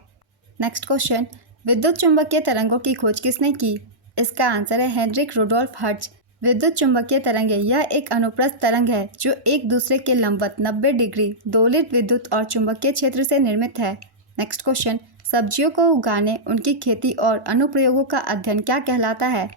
नेक्स्ट क्वेश्चन, विद्युत चुंबकीय तरंगों की खोज किसने की? इसका आंसर है हेनरिक रुडोल्फ हर्ट्ज। विद्युत चुंबकीय तरंगें यह एक अनुप्रस्थ तरंग है जो एक दूसरे के लंबवत 90 डिग्री दोलित विद्युत और चुंबकीय क्षेत्र से निर्मित है। नेक्स्ट क्वेश्चन, सब्जियों को उगाने, उनकी खेती और अनुप्रयोगों का अध्ययन क्या कहलाता है?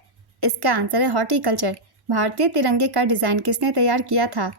इसका आंसर है हॉर्टिकल्चर। भारतीय तिरंगे का डिज़ाइन किसने तैयार किया था?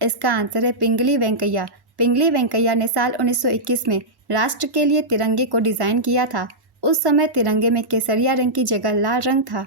इसका आंसर है पिंगली वेंकैया। पिंगली वेंकैया ने साल 1921 में राष्ट्र के लिए तिरंगे को डिज़ाइन किया था। उस समय तिरंगे में केसरिया रंग की जगह लाल रंग था।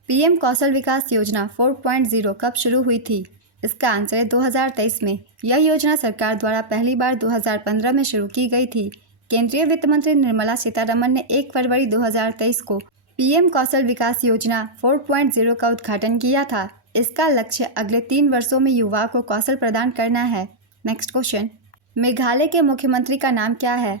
पीएम कौशल विकास योजना 4.0 कब शुरू हुई थी? इसका आंसर है 2023 में। यह योजना सरकार द्वारा पहली बार 2015 में शुरू की गई थी। केंद्रीय वित्त मंत्री निर्मला सीतारमण ने 1 फरवरी 2023 को पीएम कौशल विकास योजना 4.0 का उद्घाटन किया था। इसका लक्ष्य अगले 3 वर्षों में युवाओं को कौशल प्रदान करना है। नेक्स्ट क्वेश्चन, मेघालय के मुख्यमंत्री का नाम क्या है?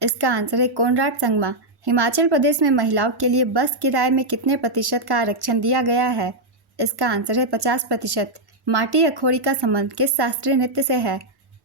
इसका आंसर है कोनराड संगमा। हिमाचल प्रदेश में महिलाओं के लिए बस किराए में कितने प्रतिशत का आरक्षण दिया गया है? इसका आंसर है 50%। माटी अखोरी का संबंध किस शास्त्रीय नृत्य से है?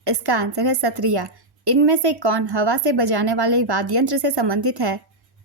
इसका आंसर है सत्रिया। इनमें से कौन हवा से बजाने वाले वाद्य यंत्र से संबंधित है?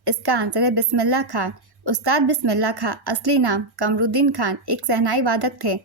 इसका आंसर है बिस्मिल्लाह खान। उस्ताद बिस्मिल्लाह खान असली नाम कमरुद्दीन खान एक शहनाई वादक थे।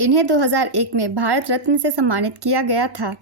इन्हें 2001 में भारत रत्न से सम्मानित किया गया था।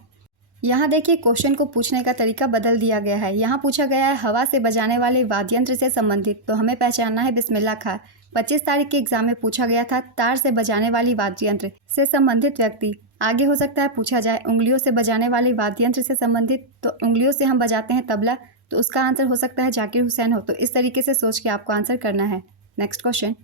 यहाँ देखिए क्वेश्चन को पूछने का तरीका बदल दिया गया है। यहाँ पूछा गया है हवा से बजाने वाले वाद्य यंत्र से संबंधित, तो हमें पहचानना है बिस्मिल्लाह खान। 25 तारीख के एग्जाम में पूछा गया था तार से बजाने वाली वाद्य यंत्र से संबंधित व्यक्ति। आगे हो सकता है पूछा जाए उंगलियों से बजाने वाले वाद्य यंत्र से संबंधित, तो उंगलियों से हम बजाते हैं तबला, तो उसका आंसर हो सकता है जाकिर हुसैन हो। तो इस तरीके से सोच के आपको आंसर करना है। नेक्स्ट क्वेश्चन,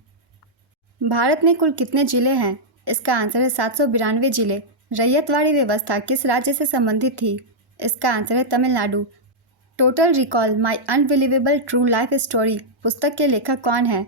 भारत में कुल कितने जिले हैं? इसका आंसर है 792 जिले। रैयतवाड़ी व्यवस्था किस राज्य से संबंधित थी? इसका आंसर है तमिलनाडु। टोटल रिकॉल माई अनबिलीवेबल ट्रू लाइफ स्टोरी पुस्तक के लेखक कौन है?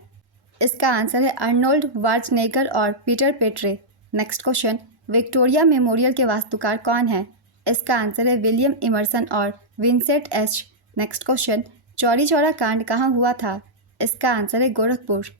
इसका आंसर है अर्नोल्ड वार्जनेगर और Peter Petre. Next question, Victoria memorial के वास्तुकार कौन है? इसका आंसर है विलियम इमर्सन और Vincent H. Next question, Chauri Chaura कांड कहाँ हुआ था? इसका आंसर है गोरखपुर।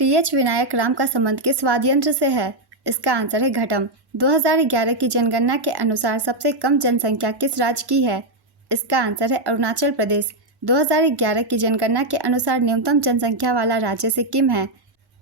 टीएच विनायक राम का संबंध किस वाद्य यंत्र से है? इसका आंसर है घटम। 2011 की जनगणना के अनुसार सबसे कम जनसंख्या किस राज्य की है? इसका आंसर है अरुणाचल प्रदेश। 2011 की जनगणना के अनुसार न्यूनतम जनसंख्या वाला राज्य सिक्किम है।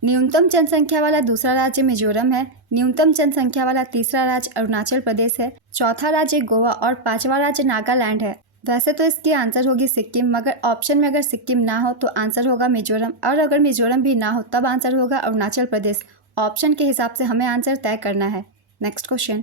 न्यूनतम जनसंख्या वाला दूसरा राज्य मिजोरम है। न्यूनतम जनसंख्या वाला तीसरा राज्य अरुणाचल प्रदेश है। चौथा राज्य गोवा और 5वां राज्य नागालैंड है। वैसे तो इसकी आंसर होगी सिक्किम, मगर ऑप्शन में अगर सिक्किम ना हो तो आंसर होगा मिजोरम, और अगर मिजोरम भी ना हो तब आंसर होगा अरुणाचल प्रदेश। ऑप्शन के हिसाब से हमें आंसर तय करना है। नेक्स्ट क्वेश्चन,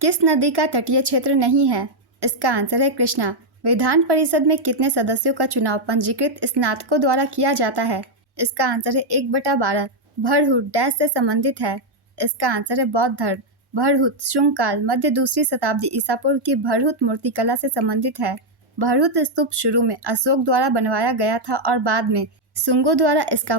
किस नदी का तटीय क्षेत्र नहीं है? इसका आंसर है कृष्णा। विधान परिषद में कितने सदस्यों का चुनाव पंजीकृत स्नातकों द्वारा किया जाता है? इसका आंसर है 1/12। भरहुत डैश से संबंधित है? इसका आंसर है बौद्ध धर्म। भरहुत शुंग काल मध्य 2री शताब्दी ईसा पूर्व की भरहुत मूर्तिकला से संबंधित है। भरहुत स्तूप शुरू में अशोक द्वारा बनवाया गया था और बाद में शुंगों द्वारा इसका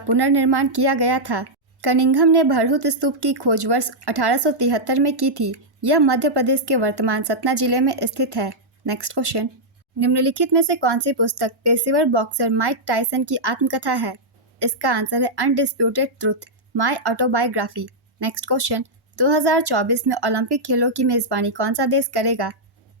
पुनर्निर्माण किया गया था। कनिंघम ने भरहुत स्तूप की खोज वर्ष 1873 में की थी। यह मध्य प्रदेश के वर्तमान सतना जिले में स्थित है। नेक्स्ट क्वेश्चन, निम्नलिखित में से कौन सी पुस्तक पेशेवर बॉक्सर माइक टायसन की आत्मकथा है? इसका आंसर है undisputed truth my autobiography. Next question, 2024 में ओलंपिक खेलों की मेज़बानी कौन सा देश करेगा?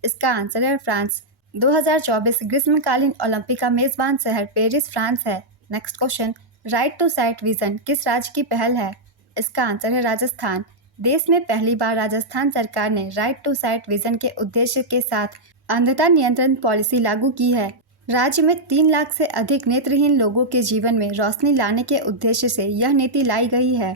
इसका आंसर है फ्रांस। 2024 ग्रीष्मकालीन ओलंपिक का मेज़बान शहर पेरिस फ्रांस है। Next question, right to sight vision किस राज्य की पहल है? इसका आंसर है राजस्थान। देश में पहली बार राजस्थान सरकार ने राइट टू साइट विजन के उद्देश्य के साथ अंधता नियंत्रण पॉलिसी लागू की है। राज्य में 3 लाख से अधिक नेत्रहीन लोगों के जीवन में रोशनी लाने के उद्देश्य से यह नीति लाई गई है।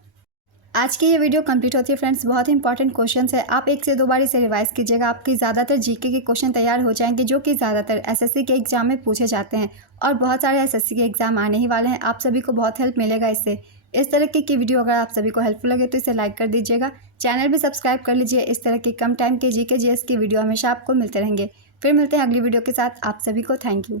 आज की ये वीडियो कंप्लीट होती है फ्रेंड्स। बहुत ही इंपॉर्टेंट क्वेश्चन है, आप 1 से 2 बार इसे रिवाइज कीजिएगा। आपकी ज़्यादातर जीके के क्वेश्चन तैयार हो जाएंगे जो कि ज़्यादातर एसएससी के एग्जाम में पूछे जाते हैं और बहुत सारे एसएससी के एग्जाम आने ही वाले हैं। आप सभी को बहुत हेल्प मिलेगा इससे। इस तरह की वीडियो अगर आप सभी को हेल्पफुल लगे तो इसे लाइक कर दीजिएगा, चैनल भी सब्सक्राइब कर लीजिए। इस तरह की कम टाइम के जीके जीएस की वीडियो हमेशा आपको मिलते रहेंगे। फिर मिलते हैं अगली वीडियो के साथ। आप सभी को थैंक यू।